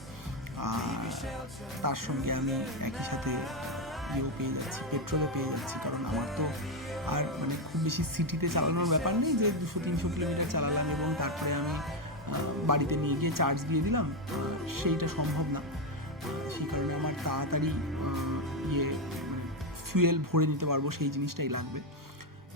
আর তার সঙ্গে আমি একই সাথে ইয়েও পেয়ে যাচ্ছি, পেট্রোলও পেয়ে যাচ্ছি, কারণ আমার তো আর মানে খুব বেশি সিটিতে চালানোর ব্যাপার নেই যে 200-300 কিলোমিটার চালালাম এবং তারপরে আমি বাড়িতে নিয়ে গিয়ে চার্জ দিয়ে দিলাম, সেইটা সম্ভব না। সেই কারণে আমার তাড়াতাড়ি ফুয়েল ভরে নিতে পারবো সেই জিনিসটাই লাগবে।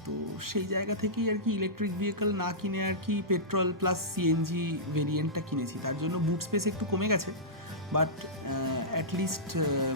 তো সেই জায়গা থেকেই আর কি ইলেকট্রিক ভেহিকেল না কিনে আর কি পেট্রোল প্লাস সিএনজি ভেরিয়েন্টটা কিনেছি। তার জন্য বুট স্পেস একটু কমে গেছে, বাট অ্যাটলিস্ট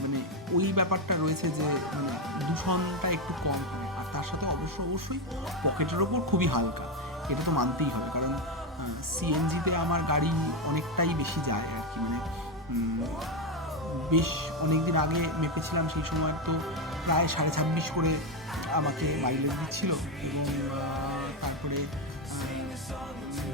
মানে ওই ব্যাপারটা রয়েছে যে মানে দূষণটা একটু কম হয়, আর তার সাথে অবশ্যই পকেটের ওপর খুবই হালকা, এটা তো মানতেই হবে, কারণ সিএনজিতে আমার গাড়ি অনেকটাই বেশি যায় আর কি, মানে বেশ অনেক দিন আগে মেপেছিলাম, সেই সময় তো প্রায় 26.5 করে আমাকে মাইলেজ দিচ্ছিল এবং তারপরে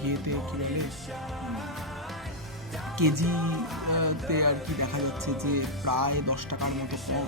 ইয়েতে কী বলে কেজিতে আর কি দেখা যাচ্ছে যে প্রায় 10 টাকার মতো কম,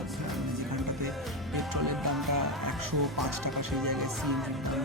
যেখানটাতে পেট্রোলের দামটা 105 টাকা, সেই জায়গায় সিএনজির দাম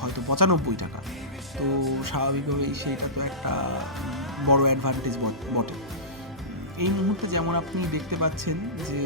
হয়তো 95 টাকা। তো স্বাভাবিকভাবেই সেইটা তো একটা বড় অ্যাডভান্টেজ বটে। এই মুহূর্তে যেমন আপনি দেখতে পাচ্ছেন যে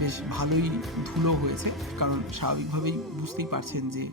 বেশ ভালোই ধুলো হয়েছে, কারণ স্বাভাবিকভাবেই বুঝতেই পারছেন যে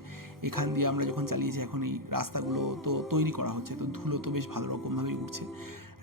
এখান দিয়ে আমরা যখন চালিয়েছি এখন এই রাস্তাগুলো তো তৈরি করা হচ্ছে, তো ধুলো তো বেশ ভালো রকমভাবেই উঠছে।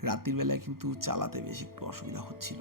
রাত্রির বেলায় কিন্তু চালাতে বেশ একটু অসুবিধা হচ্ছিল।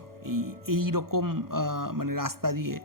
এই রকম মানে রাস্তা দিয়ে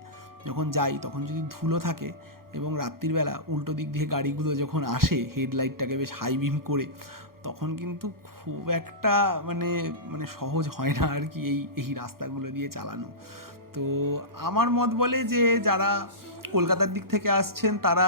যখন যাই তখন যদি ধুলো থাকে এবং রাত্রির বেলা উল্টো দিক দিয়ে গাড়িগুলো যখন আসে হেডলাইটটাকে বেশ হাই বিম করে, তখন কিন্তু খুব একটা মানে সহজ হয় না আর কি এই রাস্তাগুলো দিয়ে চালানো। তো আমার মত বলে যে যারা কলকাতার দিক থেকে আসছেন তারা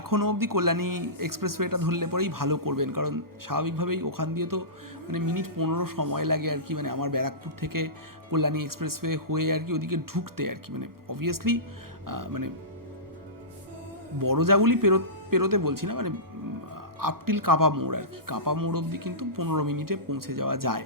এখনও অবধি কল্যাণী এক্সপ্রেসওয়েটা ধরলে পরেই ভালো করবেন, কারণ স্বাভাবিকভাবেই ওখান দিয়ে তো মানে মিনিট 15 সময় লাগে আর কি, মানে আমার ব্যারাকপুর থেকে কল্যাণী এক্সপ্রেসওয়ে হয়ে আর কি ওদিকে ঢুকতে আর কি, মানে অবভিয়াসলি মানে বড়জাগুলি পেরোতে বলছি না, মানে আপটিল কাপা মোড় আর কি, কাপা মোড় অবধি কিন্তু 15 মিনিটে পৌঁছে যাওয়া যায়।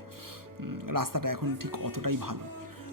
রাস্তাটা এখন ঠিক অতটাই ভালো।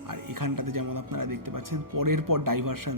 আর এখানটাতে যেমন আপনারা দেখতে পাচ্ছেন পরের পর ডাইভারশন,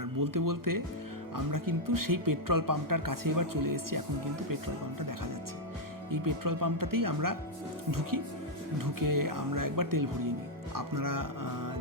আর বলতে বলতে আমরা কিন্তু সেই পেট্রোল পাম্পটার কাছে এবার চলে এসেছি। এখন কিন্তু পেট্রোল পাম্পটা দেখা যাচ্ছে। এই পেট্রোল পাম্পটাতেই আমরা ঢুকে আমরা একবার তেল ভরিয়ে নিই। আপনারা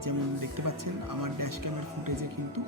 যেমন দেখতে পাচ্ছেন আমার ড্যাশ ক্যামের ফুটেজে কিন্তু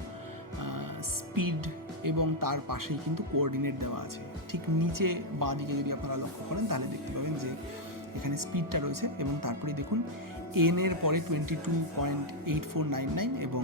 স্পিড এবং তার পাশেই কিন্তু কোঅর্ডিনেট দেওয়া আছে। ঠিক নিচে বাঁ দিকে যদি আপনারা লক্ষ্য করেন তাহলে দেখতে পাবেন যে এখানে স্পিডটা রয়েছে এবং তারপরে দেখুন এন এর পরে 22.8499 এবং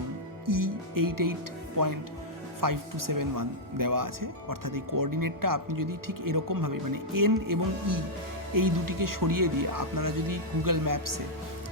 ই 88.5271 দেওয়া আছে। অর্থাৎ এই কোঅর্ডিনেটটা আপনি যদি ঠিক এরকমভাবে মানে এন এবং ই এই দুটিকে সরিয়ে দিয়ে আপনারা যদি গুগল ম্যাপসে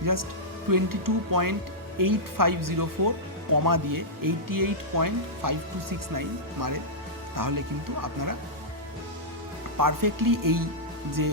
জাস্ট 22.8504 কমা দিয়ে 88.5269 মারেন তাহলে কিন্তু আপনারা পারফেক্টলি এই যে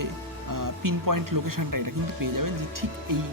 পিন পয়েন্ট লোকেশনটা এটা কিন্তু পেয়ে যাবেন যে ঠিক এই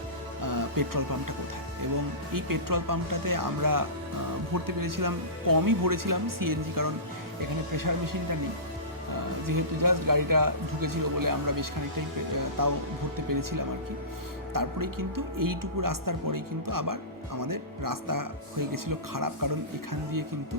পেট্রোল পাম্পটা কোথায়। এবং এই পেট্রোল পাম্পটাতে আমরা ভরতে পেরেছিলাম, কমই ভরেছিলাম সিএনজি, কারণ এখানে প্রেশার মেশিনটা নেই। যেহেতু জাস্ট গাড়িটা ঢুকেছিল বলে আমরা বেশ খানিকটাই তাও ভরতে পেরেছিলাম আর কি। তারপরেই কিন্তু এইটুকু রাস্তার পরেই কিন্তু আবার আমাদের রাস্তা হয়ে গেছিলো খারাপ, কারণ এখান দিয়ে কিন্তু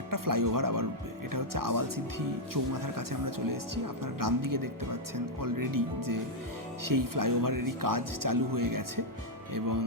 একটা ফ্লাইওভার আবার উঠবে। এটা হচ্ছে আওয়ালসিদ্ধি চৌমাথার কাছে আমরা চলে এসেছি। আপনারা ডান দিকে দেখতে পাচ্ছেন অলরেডি যে সেই ফ্লাইওভারেরই কাজ চালু হয়ে গেছে এবং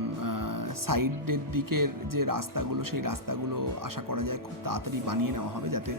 সাইডের দিকের যে রাস্তাগুলো সেই রাস্তাগুলো আশা করা যায় খুব তাড়াতাড়ি বানিয়ে নেওয়া হবে, যাতে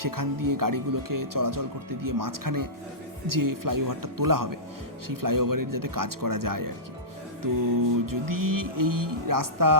সেখান দিয়ে গাড়িগুলোকে চলাচল করতে দিয়ে মাঝখানে যে ফ্লাইওভারটা তোলা হবে সেই ফ্লাইওভারের যাতে কাজ করা যায় আর কি। তো যদি এই রাস্তা,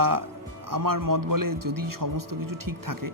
আমার মত বলে যদি সমস্ত কিছু ঠিক থাকে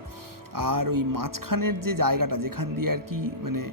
আর ওই মাঝখানের যে জায়গাটা যেখান দিয়ে আর কি মানে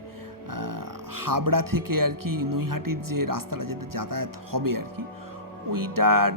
হাবড়া থেকে আর কি নৈহাটির যে রাস্তাটা যেটা যাতায়াত হবে আর কি, ওইটার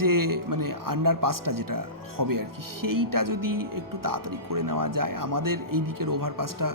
যে মানে আন্ডারপাসটা যেটা হবে আর কি, সেইটা যদি একটু তাড়াতাড়ি করে নেওয়া যায়, আমাদের এই দিকের ওভারপাসটা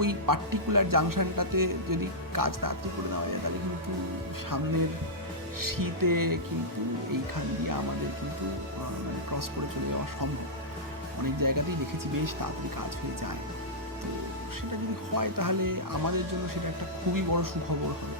ওই পার্টিকুলার জাংশনটাতে যদি কাজ তাড়াতাড়ি করে নেওয়া যায় তাহলে কিন্তু সামনের শীতে কিন্তু এইখান দিয়ে আমাদের কিন্তু মানে ক্রস করে চলে যাওয়া সম্ভব। অনেক জায়গাতেই দেখেছি বেশ তাড়াতাড়ি কাজ হয়ে যায়। তো সেটা যদি হয় তাহলে আমাদের জন্য সেটা একটা খুবই বড় সুখবর হবে।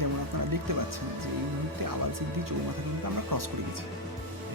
যেমন আপনারা দেখতে পাচ্ছেন যে এই মুহূর্তে আওয়ালসিদ্ধি চৌমাথা কিন্তু আমরা ক্রস করে গেছি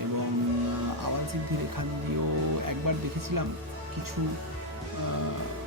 এবং আওয়ালসিদ্ধির এখান দিয়েও একবার দেখেছিলাম কিছু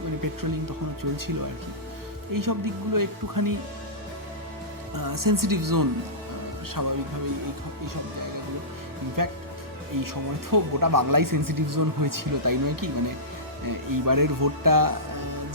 মানে পেট্রোলিং তখন চলছিল আর কি। এইসব দিকগুলো একটুখানি সেন্সিটিভ জোন স্বাভাবিকভাবেই এইসব জায়গাগুলো। ইনফ্যাক্ট এই সময় তো গোটা বাংলাই সেন্সিটিভ জোন হয়েছিল, তাই নয় কি? মানে এইবারের ভোটটা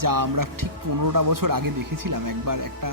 যা আমরা ঠিক 15টা বছর আগে দেখেছিলাম, একবার একটা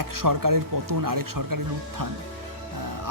এক সরকারের পতন আরেক সরকারের উত্থান,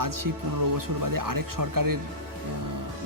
আজ সেই 15 বছর বাদে আরেক সরকারের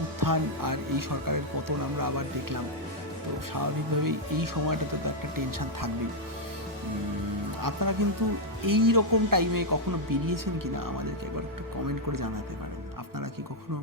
উত্থান আর এই সরকারের পতন আমরা আবার দেখলাম। তো স্বাভাবিকভাবেই এই সময়টাতে তো একটা টেনশন থাকবেই। আপনারা কিন্তু এই রকম টাইমে কখনো বেরিয়েছেন কি না আমাদেরকে একবার একটু কমেন্ট করে জানাতে পারেন। আপনারা কি কখনো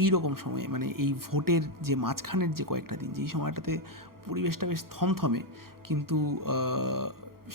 এই রকম সময়ে মানে এই ভোটের যে মাঝখানের যে কয়েকটা দিন, যেই সময়টাতে পরিবেশটা বেশ থমথমে কিন্তু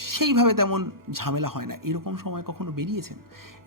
সেইভাবে তেমন ঝামেলা হয় না, এরকম সময় কখনো বেরিয়েছেন?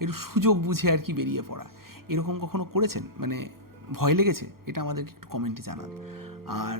একটু সুযোগ বুঝে আর কি বেরিয়ে পড়া, এরকম কখনো করেছেন? মানে ভয় লেগেছে? এটা আমাদেরকে একটু কমেন্টে জানান। আর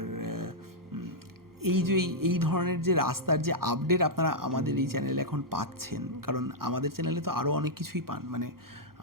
এই যে এই ধরনের যে রাস্তার যে আপডেট আপনারা আমাদের এই চ্যানেলে এখন পাচ্ছেন, কারণ আমাদের চ্যানেলে তো আরও অনেক কিছুই পান, মানে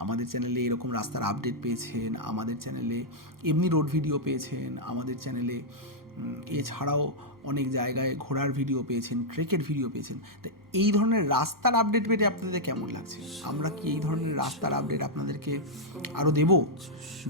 আমাদের চ্যানেলে এরকম রাস্তার আপডেট পেয়েছেন, আমাদের চ্যানেলে এমনি রোড ভিডিও পেয়েছেন, আমাদের চ্যানেলে এছাড়াও অনেক জায়গায় ঘোরার ভিডিও পেয়েছেন, ট্রেকের ভিডিও পেয়েছেন। তো এই ধরনের রাস্তার আপডেট পেতে আপনাদের কেমন লাগছে? আমরা কি এই ধরনের রাস্তার আপডেট আপনাদেরকে আরও দেব?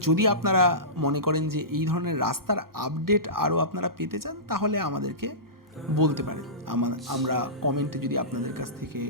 যদি আপনারা মনে করেন যে এই ধরনের রাস্তার আপডেট আরও আপনারা পেতে চান তাহলে আমাদেরকে বলতে পারেন। আমরা কমেন্টে যদি আপনাদের কাছ থেকে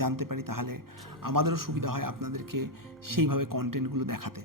জানতে পারি তাহলে আমাদেরও সুবিধা হয় আপনাদেরকে সেইভাবে কন্টেন্টগুলো দেখাতে।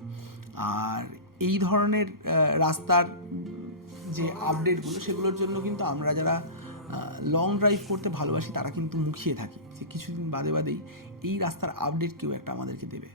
আর এই ধরনের রাস্তার যে আপডেটগুলো সেগুলোর জন্য কিন্তু আমরা যারা লং ড্রাইভ করতে ভালোবাসি তারা কিন্তু মুখিয়ে থাকি যে কিছুদিন বাদে বাদেই এই রাস্তার আপডেট কেউ একটা আমাদেরকে দেবে।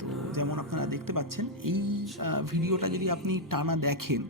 তো যেমন আপনারা দেখতে পাচ্ছেন এই ভিডিওটা যদি আপনি টানা দেখেন,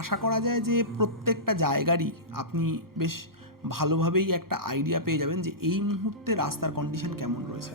আশা করা যায় যে প্রত্যেকটা জায়গারই আপনি বেশ ভালোভাবেই একটা আইডিয়া পেয়ে যাবেন যে এই মুহূর্তে রাস্তার কন্ডিশন কেমন রয়েছে।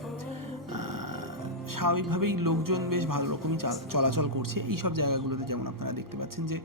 স্বাভাবিকভাবেই লোকজন বেশ ভালো রকমই চলাচল করছে এই সব জায়গাগুলোতে। যেমন আপনারা দেখতে পাচ্ছেন যে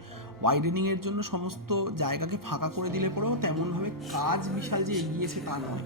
ওয়াইডেনিংয়ের জন্য সমস্ত জায়গাকে ফাঁকা করে দিলে পরেও তেমনভাবে কাজ বিশাল যে এগিয়েছে তা নয়।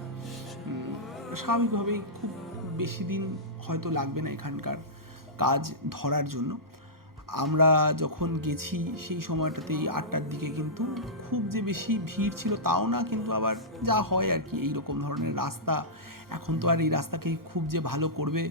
স্বাভাবিকভাবেই খুব বেশি দিন হয়তো লাগবে না এখানকার কাজ ধরার জন্য। আমরা যখন গেছি সেই সময়টাতেই 8টার দিকে কিন্তু খুব যে বেশি ভিড় ছিল তাও না, কিন্তু আবার যা হয় আর কি এইরকম ধরনের রাস্তা। এখন তো আর এই রাস্তাকে খুব যে ভালো করবে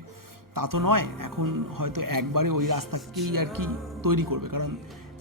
তা তো নয়, এখন হয়তো একবারে ওই রাস্তাকেই আর কি তৈরি করবে। কারণ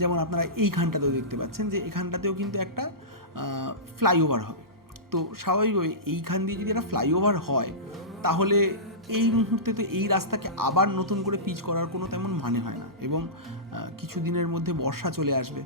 যেমন আপনারা এইখানটাতেও দেখতে পাচ্ছেন যে এখানটাতেও কিন্তু একটা ফ্লাইওভার হবে। তো স্বাভাবিকভাবে এইখান দিয়ে যদি একটা ফ্লাইওভার হয় তাহলে এই মুহূর্তে তো এই রাস্তাকে আবার নতুন করে পিচ করার কোনো তেমন মানে হয় না। এবং কিছু দিনের মধ্যে বর্ষা চলে আসবে,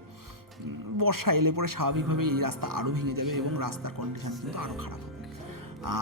বর্ষা এলে পরে স্বাভাবিকভাবে এই রাস্তা আরও ভেঙে যাবে এবং রাস্তার কন্ডিশন কিন্তু আরও খারাপ হবে।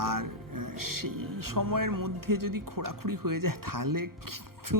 আর সেই সময়ের মধ্যে যদি খোঁড়াখুড়ি হয়ে যায় তাহলে কিন্তু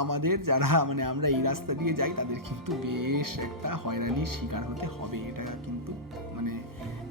আমাদের যারা মানে আমরা এই রাস্তা দিয়ে যাই তাদের কিন্তু বেশ একটা হয়রানির শিকার হতে হবে। এটা কিন্তু মানে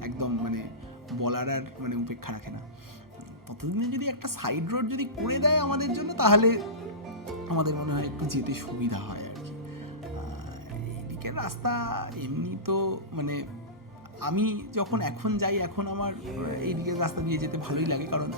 একদম মানে বলার আর মানে উপেক্ষা রাখে না। ততদিনে যদি একটা সাইড রোড যদি করে দেয় আমাদের জন্য তাহলে আমাদের মনে হয় একটু যেতে সুবিধা হয় আর কি। এইদিকের রাস্তা এমনি তো মানে আমি যখন এখন যাই এখন আমার এই দিকের রাস্তা দিয়ে যেতে ভালোই লাগে। কারণ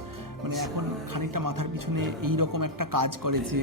মানে এখন খানিকটা মাথার পিছনে এই রকম একটা কাজ করে যে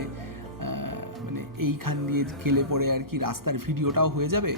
মানে এইখান দিয়ে গেলে পরে আর কি রাস্তার ভিডিওটাও হয়ে যাবে,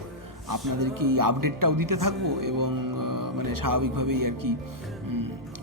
আপনাদেরকে এই আপডেটটাও দিতে থাকবো এবং মানে স্বাভাবিকভাবেই আর কি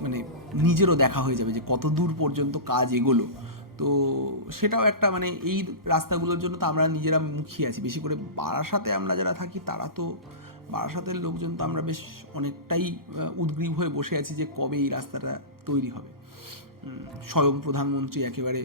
মানে নিজেরও দেখা হয়ে যাবে যে কত দূর পর্যন্ত কাজ এগোলো। তো সেটাও একটা মানে এই রাস্তাগুলোর জন্য তো আমরা নিজেরা মুখিয়ে আছি। বেশি করে বারাসাতে আমরা যারা থাকি তারা তো বারাসাতের লোকজন তো আমরা বেশ অনেকটাই উদগ্রীব হয়ে বসে আছি যে কবে এই রাস্তাটা তৈরি হবে। স্বয়ং প্রধানমন্ত্রী একেবারে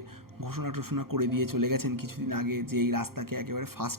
ঘোষণা করে দিয়ে চলে গেছেন কিছুদিন আগে যে এই রাস্তাকে একেবারে ফাস্ট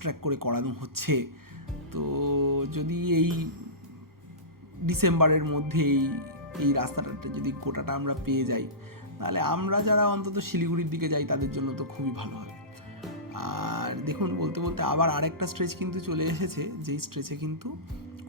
ট্র্যাক করে করানো হচ্ছে। তো যদি এই ডিসেম্বরের মধ্যেই এই রাস্তাটা যদি গোটাটা আমরা পেয়ে যাই তাহলে আমরা যারা অন্তত শিলিগুড়ির দিকে যাই তাদের জন্য তো খুবই ভালো হয়। আর দেখুন বলতে বলতে আবার আরেকটা স্ট্রেচ কিন্তু চলে এসেছে, যেই স্ট্রেচে কিন্তু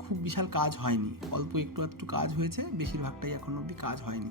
খুব বিশাল কাজ হয়নি, অল্প একটু কাজ হয়েছে, বেশিরভাগটাই এখন অবধি কাজ হয়নি।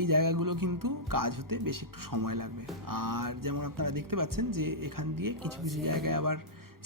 এই জায়গাগুলো কিন্তু কাজ হতে বেশ একটু সময় লাগবে। আর যেমন আপনারা দেখতে পাচ্ছেন যে এখান দিয়ে কিছু জায়গায় আবার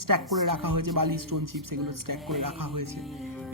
স্ট্যাক করে রাখা হয়েছে, বালি স্টোন চিপস এগুলো স্ট্যাক করে রাখা হয়েছে।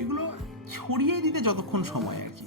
এগুলো ছড়িয়ে দিতে যতক্ষণ সময় আর কি।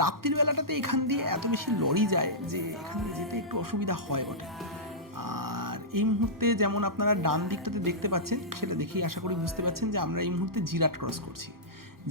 রাত্রির বেলাটাতে এখান দিয়ে এত বেশি লরি যায় যে এখানে যেতে একটু অসুবিধা হয় বটে। আর এই মুহূর্তে যেমন আপনারা ডান দিকটাতে দেখতে পাচ্ছেন, সেটা দেখেই আশা করি বুঝতে পারছেন যে আমরা এই মুহূর্তে জিরাট ক্রস করছি।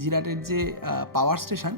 জিরাটের যে পাওয়ার স্টেশন,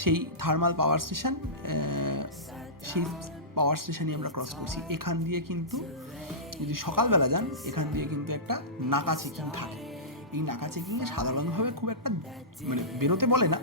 সেই থার্মাল পাওয়ার স্টেশন, সেই পাওয়ার স্টেশনই আমরা ক্রস করছি। এখান দিয়ে কিন্তু যদি সকালবেলা যান এখান দিয়ে কিন্তু একটা নাকা চেকিং থাকে। এই নাকা চেকিংয়ে সাধারণভাবে খুব একটা মানে বেরোতে বলে না,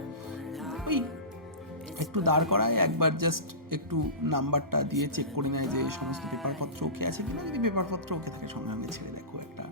ওই একটু দাঁড় করায়, একবার জাস্ট একটু নাম্বারটা দিয়ে চেক করে নেয় যে সমস্ত পেপারপত্র ওকে আছে কিনা। যদি পেপারপত্র ওকে থাকে সঙ্গে সঙ্গে ছেড়ে দেয়, খুব একটা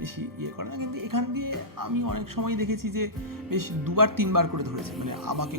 বেশি ইয়ে করে না। কিন্তু এখান দিয়ে আমি অনেক সময় দেখেছি যে বেশ 2-3 বার করে ধরেছে। মানে আমাকে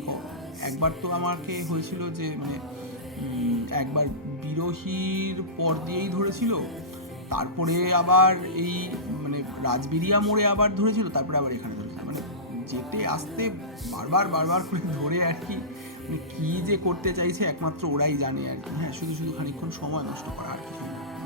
একবার তো আমাকে হয়েছিল যে মানে একবার বিরোহীর পর দিয়েই ধরেছিল, তারপরে আবার এই মানে রাজবেরিয়া মোড়ে আবার ধরেছিল, তারপরে আবার এখানে ধরেছিল। মানে যেতে আসতে বারবার করে ধরে আর কি কী যে করতে চাইছে একমাত্র ওরাই জানে আর কি। হ্যাঁ, শুধু খানিকক্ষণ সময় নষ্ট করা আর কিছু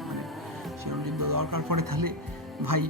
মানে সেরকম যদি দরকার পড়ে তাহলে ভাই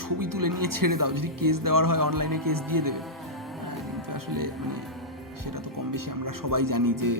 ছবি তুলে নিয়ে ছেড়ে দাও, যদি কেস দেওয়ার হয় অনলাইনে কেস দিয়ে দেবে। কিন্তু আসলে মানে সেটা তো কম বেশি আমরা সবাই জানি যে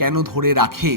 কেন ধরে রাখে।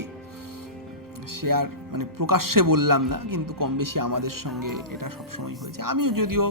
সে আর মানে প্রকাশ্যে বললাম না, কিন্তু কম বেশি আমাদের সঙ্গে এটা সবসময় হয়েছে। আমিও যদিও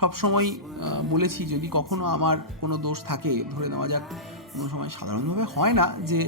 সবসময় বলেছি যদি কখনো আমার কোনো দোষ থাকে, ধরে নেওয়া যাক কোনো সময় সাধারণভাবে হয় না যে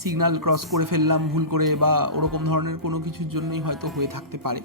সিগন্যাল ক্রস করে ফেললাম ভুল করে বা ওরকম ধরনের কোনো কিছুর জন্যই হয়তো হয়ে থাকতে পারে,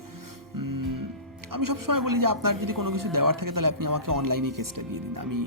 আমি সবসময় বলি যে আপনার যদি কোনো কিছু দেওয়ার থাকে তাহলে আপনি আমাকে অনলাইনে কেসটা দিয়ে দিন। আমি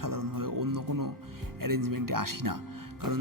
সাধারণভাবে অন্য কোনো অ্যারেঞ্জমেন্টে আসি না। কারণ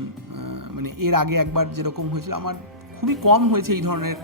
মানে এর আগে একবার যেরকম হয়েছিল, আমার খুবই কম হয়েছে এই ধরনের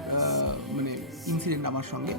মানে ইনসিডেন্ট আমার সঙ্গে।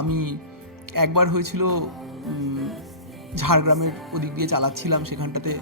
আমি একবার হয়েছিল ঝাড়গ্রামের ওদিক দিয়ে চালাচ্ছিলাম, সেখানটাতে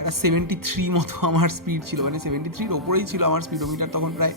একটা 73 মতো আমার স্পিড ছিল, মানে 73-র ওপরেই ছিল আমার স্পিডোমিটার, তখন প্রায়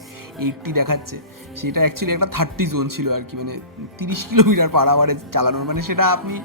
80 দেখাচ্ছে। সেটা অ্যাকচুয়ালি একটা 30 জোন ছিল আর কি, মানে 30 কিলোমিটার পার আওয়ারে চালানোর। মানে সেটা আপনি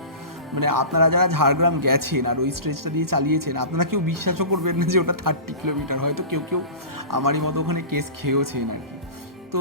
মানে আপনারা যারা ঝাড়গ্রাম গেছেন আর ওই স্ট্রেচটা দিয়ে চালিয়েছেন, আপনারা কেউ বিশ্বাসও করবেন না যে ওটা 30 কিলোমিটার। হয়তো কেউ কেউ আমারই মতো ওখানে কেস খেয়েওছেন আর কি। তো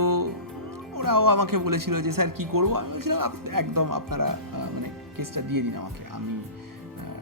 ওরাও আমাকে বলেছিল যে স্যার কী করবো। আমি বলছিলাম একদম আপনারা মানে কেসটা দিয়ে দিন আমাকে,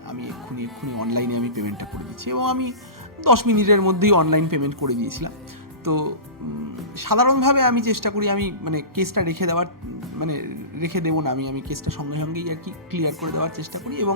আমি এক্ষুনি অনলাইনে আমি পেমেন্টটা করে দিচ্ছি। এবং আমি 10 মিনিটের মধ্যেই অনলাইন পেমেন্ট করে দিয়েছিলাম। তো সাধারণভাবে আমি চেষ্টা করি আমি মানে কেসটা রেখে দেবো না, আমি কেসটা সঙ্গে সঙ্গেই আর কি ক্লিয়ার করে দেওয়ার চেষ্টা করি এবং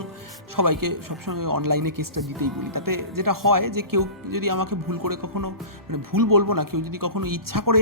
সবাইকে সবসময় অনলাইনে কেসটা দিতেই বলি। তাতে যেটা হয় যে কেউ যদি আমাকে ভুল করে কখনো, মানে ভুল বলবো না, কেউ যদি কখনো ইচ্ছা করে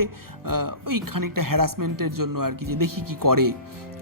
ওই খানিকটা হ্যারাসমেন্টের জন্য আর কি, যে দেখি কি করে,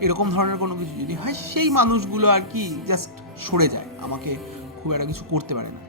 এরকম ধরনের কোনো কিছু যদি হয়, সেই মানুষগুলো আর কি জাস্ট সরে যায়, আমাকে খুব একটা কিছু করতে পারে না।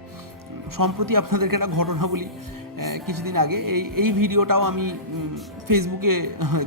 সম্প্রতি আপনাদেরকে একটা ঘটনা বলি। কিছুদিন আগে এই ভিডিওটাও আমি ফেসবুকে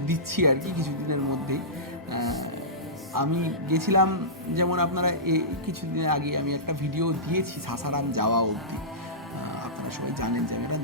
দিচ্ছি আর কি কিছুদিনের মধ্যেই। আমি গেছিলাম, যেমন আপনারা কিছুদিন আগে আমি একটা ভিডিও দিয়েছি সাসারাম যাওয়া অবধি। আপনারা সবাই জানেন যে আমি একটা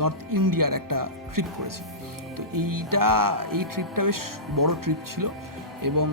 নর্থ ইন্ডিয়ার একটা ট্রিপ করেছি। তো এই ট্রিপটা বেশ বড় ট্রিপ ছিল এবং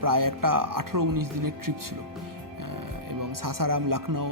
প্রায় একটা 18-19 দিনের ট্রিপ ছিল। এবং সাসারাম, লখনউ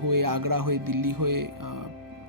হয়ে, আগ্রা হয়ে, দিল্লি হয়ে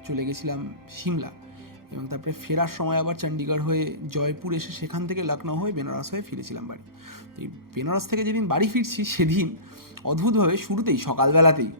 চলে গেছিলাম সিমলা, এবং তারপরে ফেরার সময় আবার চণ্ডীগড় হয়ে জয়পুর এসে সেখান থেকে লখনউ হয়ে বেনারস হয়ে ফিরেছিলাম বাড়ি। তো এই বেনারস থেকে যেদিন বাড়ি ফিরছি সেদিন অদ্ভুতভাবে শুরুতেই সকালবেলাতেই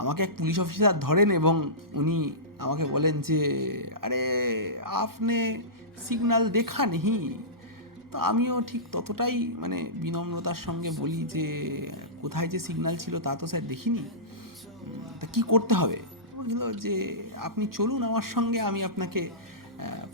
আমাকে এক পুলিশ অফিসার ধরেন এবং উনি আমাকে বলেন যে আরে আপনি সিগন্যাল দেখা নেই। তো আমিও ঠিক ততটাই মানে বিনম্রতার সঙ্গে বলি যে কোথায় যে সিগন্যাল ছিল তা তো স্যার দেখিনি, তা কী করতে হবে? বলছিল যে আপনি চলুন আমার সঙ্গে, আমি আপনাকে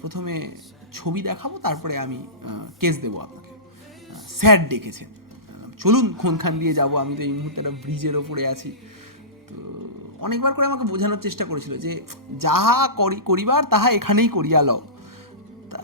প্রথমে ছবি দেখাবো, তারপরে আমি কেস দেবো আপনাকে। স্যার ডেকেছেন, চলুন কোনখান দিয়ে যাব, আমি তো এই মুহূর্তে একটা ব্রিজের ওপরে আছি। তো অনেকবার করে আমাকে বোঝানোর চেষ্টা করেছিল যে যাহা করিবার তাহা এখানেই করিয়া লও। তা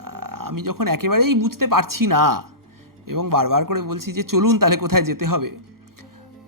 আমি যখন একেবারেই বুঝতে পারছি না এবং বারবার করে বলছি যে চলুন তাহলে কোথায় যেতে হবে,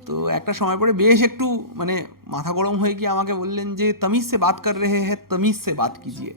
তো একটা সময় পরে বেশ একটু মানে মাথা গরম হয়ে গিয়ে আমাকে বললেন যে তমিজ সে বাত কর রেহে হ্যাঁ, তমিজ সে বাত কিজিয়ে।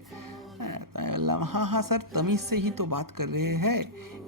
হ্যাঁ, তাই বললাম হ্যাঁ স্যার, তমিজ সে হি তো বাত কর রেহে হ্যাঁ,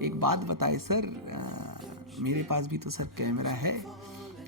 এক বাত বাতায়ে স্যার, মেরে পাস ভি তো স্যার ক্যামেরা হ্যাঁ।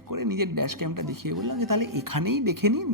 করে নিজের ড্যাশ ক্যামটা দেখিয়ে বললাম যে তাহলে এখানেই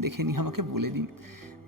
দেখে নিয়ে আমাকে বলে দিন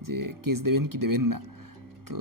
যে কেস দেবেন কি দেবেন না। তো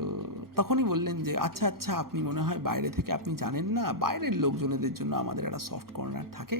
তখনই বললেন যে আচ্ছা আচ্ছা, আপনি মনে হয় বাইরে থেকে আপনি জানেন না, বাইরের লোকজনদের জন্য আমাদের একটা সফট কর্নার থাকে,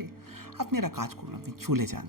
আপনি একটা কাজ করুন, আপনি চলে যান।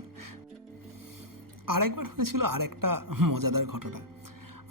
আরেকবার হয়েছিল আরেকটা মজাদার ঘটনা।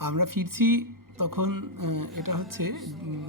আমরা ফিরছি তখন, এটা হচ্ছে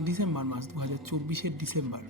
ডিসেম্বর মাস, 2024-এর ডিসেম্বর।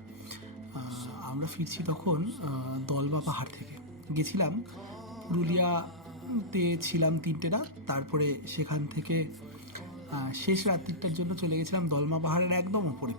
আমরা ফিরছি তখন দলমা পাহাড় থেকে। গেছিলাম পুরুলিয়াতে, ছিলাম 3টে রাত, তারপরে সেখান থেকে শেষ রাত্রিটার জন্য চলে গেছিলাম দলমা পাহাড়ের একদম ওপরে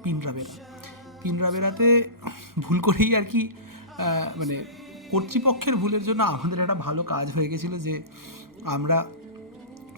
পিনরাবেরাতে। ভুল করেই আর কি মানে কর্তৃপক্ষের ভুলের জন্য আমাদের একটা ভালো কাজ হয়ে গেছিলো যে আমরা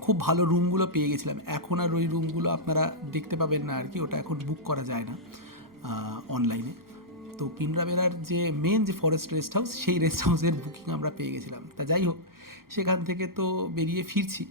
খুব ভালো রুমগুলো পেয়ে গেছিলাম। এখন আর ওই রুমগুলো আপনারা দেখতে পাবেন না আর কি, ওটা এখন বুক করা যায় না অনলাইনে। তো পিনরাবেরার যে মেন যে ফরেস্ট রেস্ট হাউস, সেই রেস্ট হাউসের বুকিং আমরা পেয়ে গেছিলাম। তা যাই হোক, সেখান থেকে তো বেরিয়ে ফিরছি।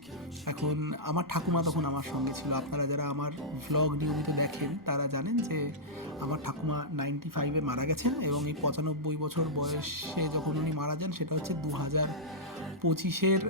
এখন আমার ঠাকুমা তখন আমার সঙ্গে ছিল। আপনারা যারা আমার ভ্লগ নিয়মিত দেখেন তারা জানেন যে আমার ঠাকুমা 95-এ মারা গেছেন এবং এই 95 বছর বয়সে যখন উনি মারা যান সেটা হচ্ছে 2025-এর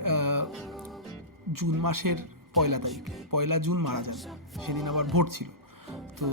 জুন মাসের 1 জুন মারা যান। সেদিন আবার ভোট ছিল। তো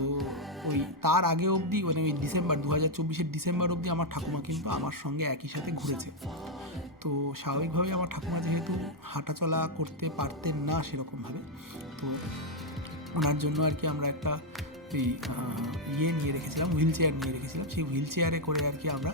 ওই তার আগে অবধি, মানে ওই ডিসেম্বর 2024-এর ডিসেম্বর অবধি আমার ঠাকুমা কিন্তু আমার সঙ্গে একই সাথে ঘুরেছে। তো স্বাভাবিকভাবে আমার ঠাকুমা যেহেতু হাঁটাচলা করতে পারতেন না সেরকমভাবে, তো ওনার জন্য আর কি আমরা একটা নিয়ে রেখেছিলাম, হুইল চেয়ার নিয়ে রেখেছিলাম। সেই হুইল চেয়ারে করে আর কি আমরা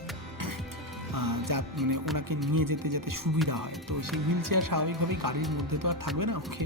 মানে ওনাকে নিয়ে যেতে যাতে সুবিধা হয়। তো সেই হুইল চেয়ার স্বাভাবিকভাবেই গাড়ির মধ্যে তো আর থাকবে না, ওকে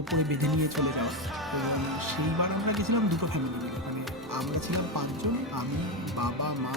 ওপরে বেঁধে নিয়ে চলে যাওয়া। এবং সেইবার আমরা গেছিলাম 2টো ফ্যামিলি মিলে, মানে আমরা ছিলাম 5 জন, আমি, বাবা, মা,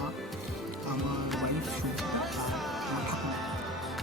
আমার ওয়াইফ সুচিতা আর আমার ঠাকুমা।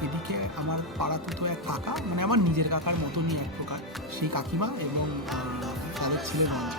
এদিকে আমার পাড়াতুতো এক কাকা, মানে আমার নিজের কাকার মতনই এক প্রকার, সেই কাকিমা এবং তাদের ছেলে নয়।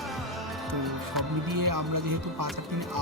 তো সব মিলিয়ে আমরা যেহেতু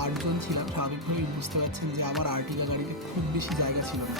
8 জন ছিলাম, স্বাভাবিকভাবেই বুঝতে পারছেন যে আমার আর্টিকা গাড়িতে খুব বেশি জায়গা ছিল না।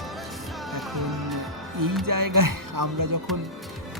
এখন এই জায়গায় আমরা যখন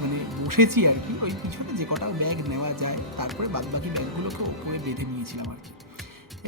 মানে বসেছি আর কি, ওই পিছনে যে কটা ব্যাগ নেওয়া যায়, তারপরে বাদবাকি ব্যাগগুলোকে ওপরে বেঁধে নিয়েছিলাম আর কি।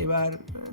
এবার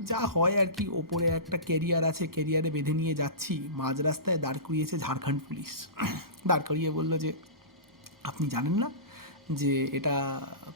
যা হয় আর কি, ওপরে একটা ক্যারিয়ার আছে, ক্যারিয়ারে বেঁধে নিয়ে যাচ্ছি, মাঝ রাস্তায় দাঁড় করিয়েছে ঝাড়খণ্ড পুলিশ। দাঁড় করিয়ে বললো যে আপনি জানেন না যে এটা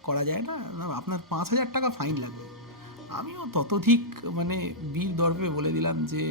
করা যায় না, না আপনার 5,000 টাকা ফাইন লাগবে। আমিও ততোধিক মানে বীর দর্পে বলে দিলাম যে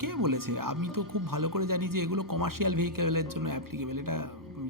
কে বলেছে, আমি তো খুব ভালো করে জানি যে এগুলো কমার্শিয়াল ভেহিকেলের জন্য অ্যাপ্লিকেবল, এটা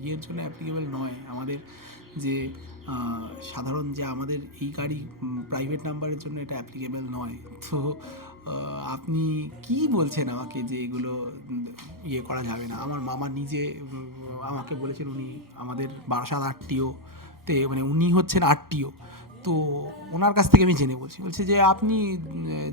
ইয়ের জন্য অ্যাপ্লিকেবল নয়, আমাদের যে সাধারণ যে আমাদের এই গাড়ি প্রাইভেট নাম্বারের জন্য এটা অ্যাপ্লিকেবল নয়। তো আপনি কি বলছেন আমাকে যে এগুলো ইয়ে করা যাবে না? আমার মামা নিজে আমাকে বলেছেন, উনি আমাদের বারাসাত আরটিওতে, মানে উনি হচ্ছেন আরটিও, তো ওনার কাছ থেকে আমি জেনে বলছে যে আপনি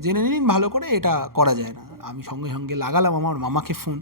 জেনে নিন ভালো করে, এটা করা যায় না। আমি সঙ্গে সঙ্গে লাগালাম আমার মামাকে ফোন।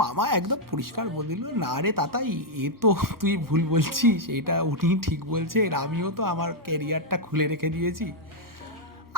মামা একদম পরিষ্কার বলে দিল, না রে তাতাই, এ তো তুই ভুল বলছিস, এটা উনি ঠিক বলছেন, আমিও তো আমার ক্যারিয়ারটা খুলে রেখে দিয়েছি।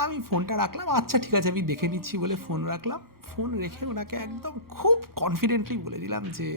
আমি ফোনটা রাখলাম, আচ্ছা ঠিক আছে আমি দেখে নিচ্ছি বলে ফোন রাখলাম। ফোন রেখে ওনাকে একদম খুব কনফিডেন্টলি বলে দিলাম যে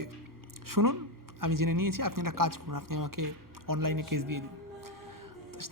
শুনুন, আমি জেনে নিয়েছি, আপনি একটা কাজ করুন, আপনি আমাকে অনলাইনে কেস দিয়ে দিন।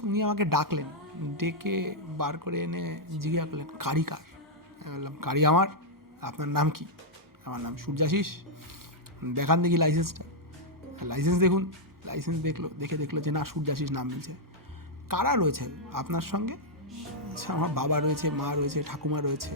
উনি আমাকে ডাকলেন, ডেকে বার করে এনে জিজ্ঞাসা করলেন গাড়ি কার? বললাম গাড়ি আমার। আপনার নাম কি? আমার নাম সূর্যাশিস। দেখান দেখি লাইসেন্সটা। লাইসেন্স দেখুন। লাইসেন্স দেখলো যে না, সূর্যাশিস নাম মিলছে। কারা রয়েছে আপনার সঙ্গে? আচ্ছা আমার বাবা রয়েছে, মা রয়েছে, ঠাকুমা রয়েছে।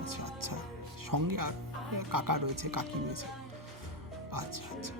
আচ্ছা আচ্ছা, সঙ্গে আর কাকা রয়েছে, কাকি রয়েছে। আচ্ছা আচ্ছা,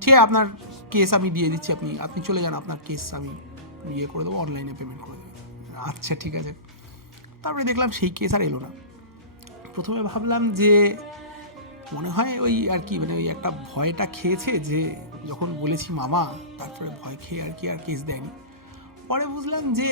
ঠিক আছে, আপনার কেস আমি দিয়ে দিচ্ছি, আপনি চলে যান, আপনার কেস আমি ইয়ে করে দেবো, অনলাইনে পেমেন্ট করে দেবো। আচ্ছা ঠিক আছে। তারপরে দেখলাম সেই কেস আর এলো না। প্রথমে ভাবলাম যে মনে হয় ওই আর কি, মানে ওই একটা ভয়টা খেয়েছে, যে যখন বলেছি মামা, তারপরে ভয় খেয়ে আর কি আর কেস দেয়নি। পরে বুঝলাম যে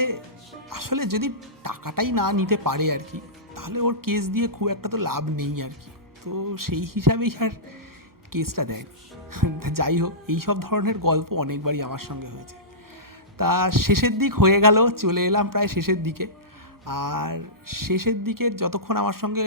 আসলে যদি টাকাটাই না নিতে পারে আর কি, তাহলে ওর কেস দিয়ে খুব একটা তো লাভ নেই আর কি। তো সেই হিসাবেই আর কেসটা দেয়নি। যাই হোক, এইসব ধরনের গল্প অনেকবারই আমার সঙ্গে হয়েছে। তা শেষের দিক হয়ে গেল, চলে এলাম প্রায় শেষের দিকে। আর শেষের দিকে যতক্ষণ আমার সঙ্গে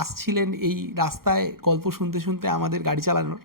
আসছিলেন এই রাস্তায় গল্প শুনতে শুনতে আমাদের গাড়ি চালানোর,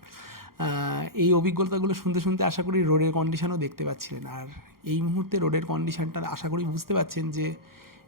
এই অভিজ্ঞতাগুলো শুনতে শুনতে আশা করি রোডের কন্ডিশনও দেখতে পাচ্ছিলেন। আর এই মুহূর্তে রোডের কন্ডিশনটা আশা করি বুঝতে পারছেন যে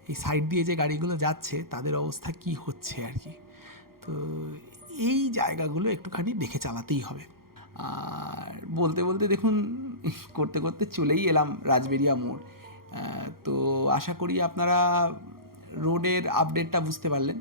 এই সাইড দিয়ে যে গাড়িগুলো যাচ্ছে তাদের অবস্থা কি হচ্ছে আর কি। তো এই জায়গাগুলো একটুখানি দেখে চালাতেই হবে। আর বলতে বলতে দেখুন, করতে করতে চলেই এলাম রাজবেরিয়া মোড়। তো আশা করি আপনারা রোডের আপডেটটা বুঝতে পারলেন।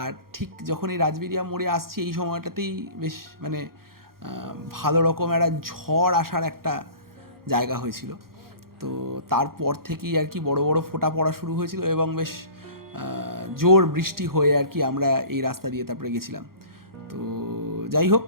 আর ঠিক যখন এই রাজবেরিয়া মোড়ে আসছি, এই সময়টাতেই বেশ মানে ভালো রকম একটা ঝড় আসার একটা জায়গা হয়েছিল। তো তারপর থেকেই আর কি বড় বড় ফোঁটা পড়া শুরু হয়েছিল, এবং বেশ জোর বৃষ্টি হয়ে আর কি আমরা এই রাস্তা দিয়ে তারপরে গেছিলাম। তো যাই হোক,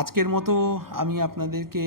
আজকের মতো আমি আপনাদেরকে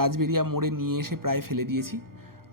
রাজবেরিয়া মোড়ে নিয়ে এসে প্রায় ফেলে দিয়েছি।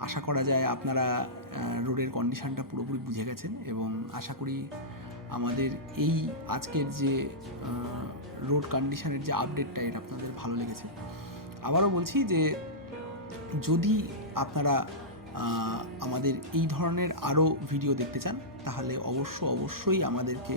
আশা করা যায় আপনারা রোডের কন্ডিশনটা পুরোপুরি বুঝে গেছেন, এবং আশা করি আমাদের এই আজকের যে রোড কন্ডিশনের যে আপডেটটা, এটা আপনাদের ভালো লেগেছে। আবারও বলছি যে যদি আপনারা আমাদের এই ধরনের আরও ভিডিও দেখতে চান, তাহলে অবশ্যই আমাদেরকে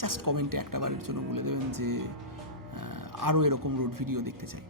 জাস্ট কমেন্টে একটা বারের জন্য বলে দেবেন যে আরও এরকম রোড ভিডিও দেখতে চাই।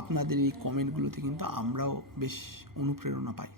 আপনাদের এই কমেন্টগুলোতে কিন্তু আমরাও বেশ অনুপ্রেরণা পাই,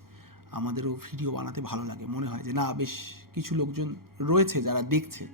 আমাদেরও ভিডিও বানাতে ভালো লাগে, মনে হয় যে না বেশ কিছু লোকজন রয়েছে যারা দেখছে।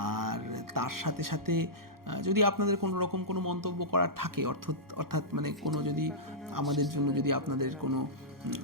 আর তার সাথে সাথে যদি আপনাদের কোনো রকম কোনো মন্তব্য করার থাকে, অর্থাৎ মানে কোনো যদি আমাদের জন্য যদি আপনাদের কোনো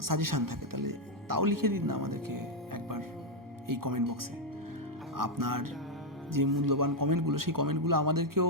সাজেশান থাকে, তাহলে তাও লিখে দিন না আমাদেরকে একবার এই কমেন্ট বক্সে। আপনার যে মূল্যবান কমেন্টগুলো, সেই কমেন্টগুলো আমাদেরকেও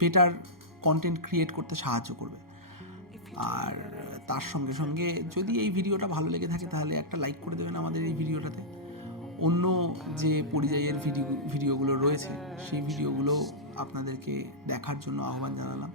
বেটার কন্টেন্ট ক্রিয়েট করতে সাহায্য করবে। আর তার সঙ্গে সঙ্গে যদি এই ভিডিওটা ভালো লেগে থাকে, তাহলে একটা লাইক করে দেবেন আমাদের এই ভিডিওটাতে। অন্য যে পরিযায়ীর ভিডিওগুলো রয়েছে, সেই ভিডিওগুলো আপনাদেরকে দেখার জন্য আহ্বান জানালাম।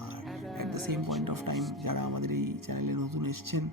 আর at the same point of time, যারা আমাদের এই চ্যানেলে নতুন এসছেন,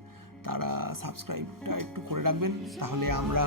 তারা সাবস্ক্রাইবটা একটু করে রাখবেন, তাহলে আমরা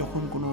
যখন কোনো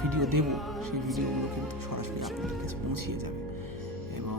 ভিডিও দেব, সেই ভিডিওগুলো কিন্তু সরাসরি আপনাদের কাছে পৌঁছিয়ে যাবে। এবং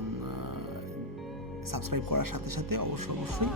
সাবস্ক্রাইব করার সাথে সাথে অবশ্যই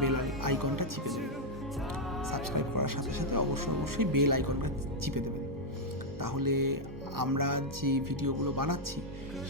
বেল আইকনটা চিপে দেবেন। সাবস্ক্রাইব করার সাথে সাথে অবশ্যই বেল আইকনটা চিপে দেবেন, তাহলে আমরা যে ভিডিওগুলো বানাচ্ছি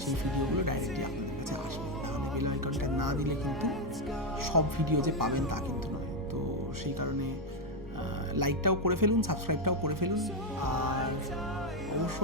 সেই ভিডিওগুলো ডাইরেক্টলি আপনাদের কাছে আসবে। তাহলে বেল আইকনটা না দিলে কিন্তু সব ভিডিও যে পাবেন তা কিন্তু নয়। তো সেই কারণে লাইকটাও করে ফেলুন, সাবস্ক্রাইবটাও করে ফেলুন, আর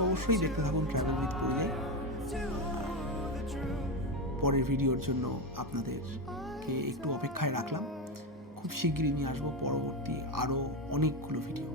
অবশ্যই দেখতে থাকুন ট্রাভেল উইথ পরিযায়ী। পরের ভিডিওর জন্য আপনাদেরকে একটু অপেক্ষায় রাখলাম। খুব শিগগিরই নিয়ে আসবো পরবর্তী আরও অনেকগুলো video.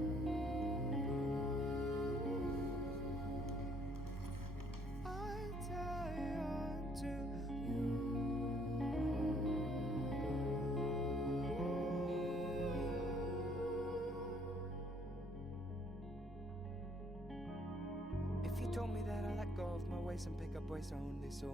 If you told me that I let go of my ways and pick up ways only so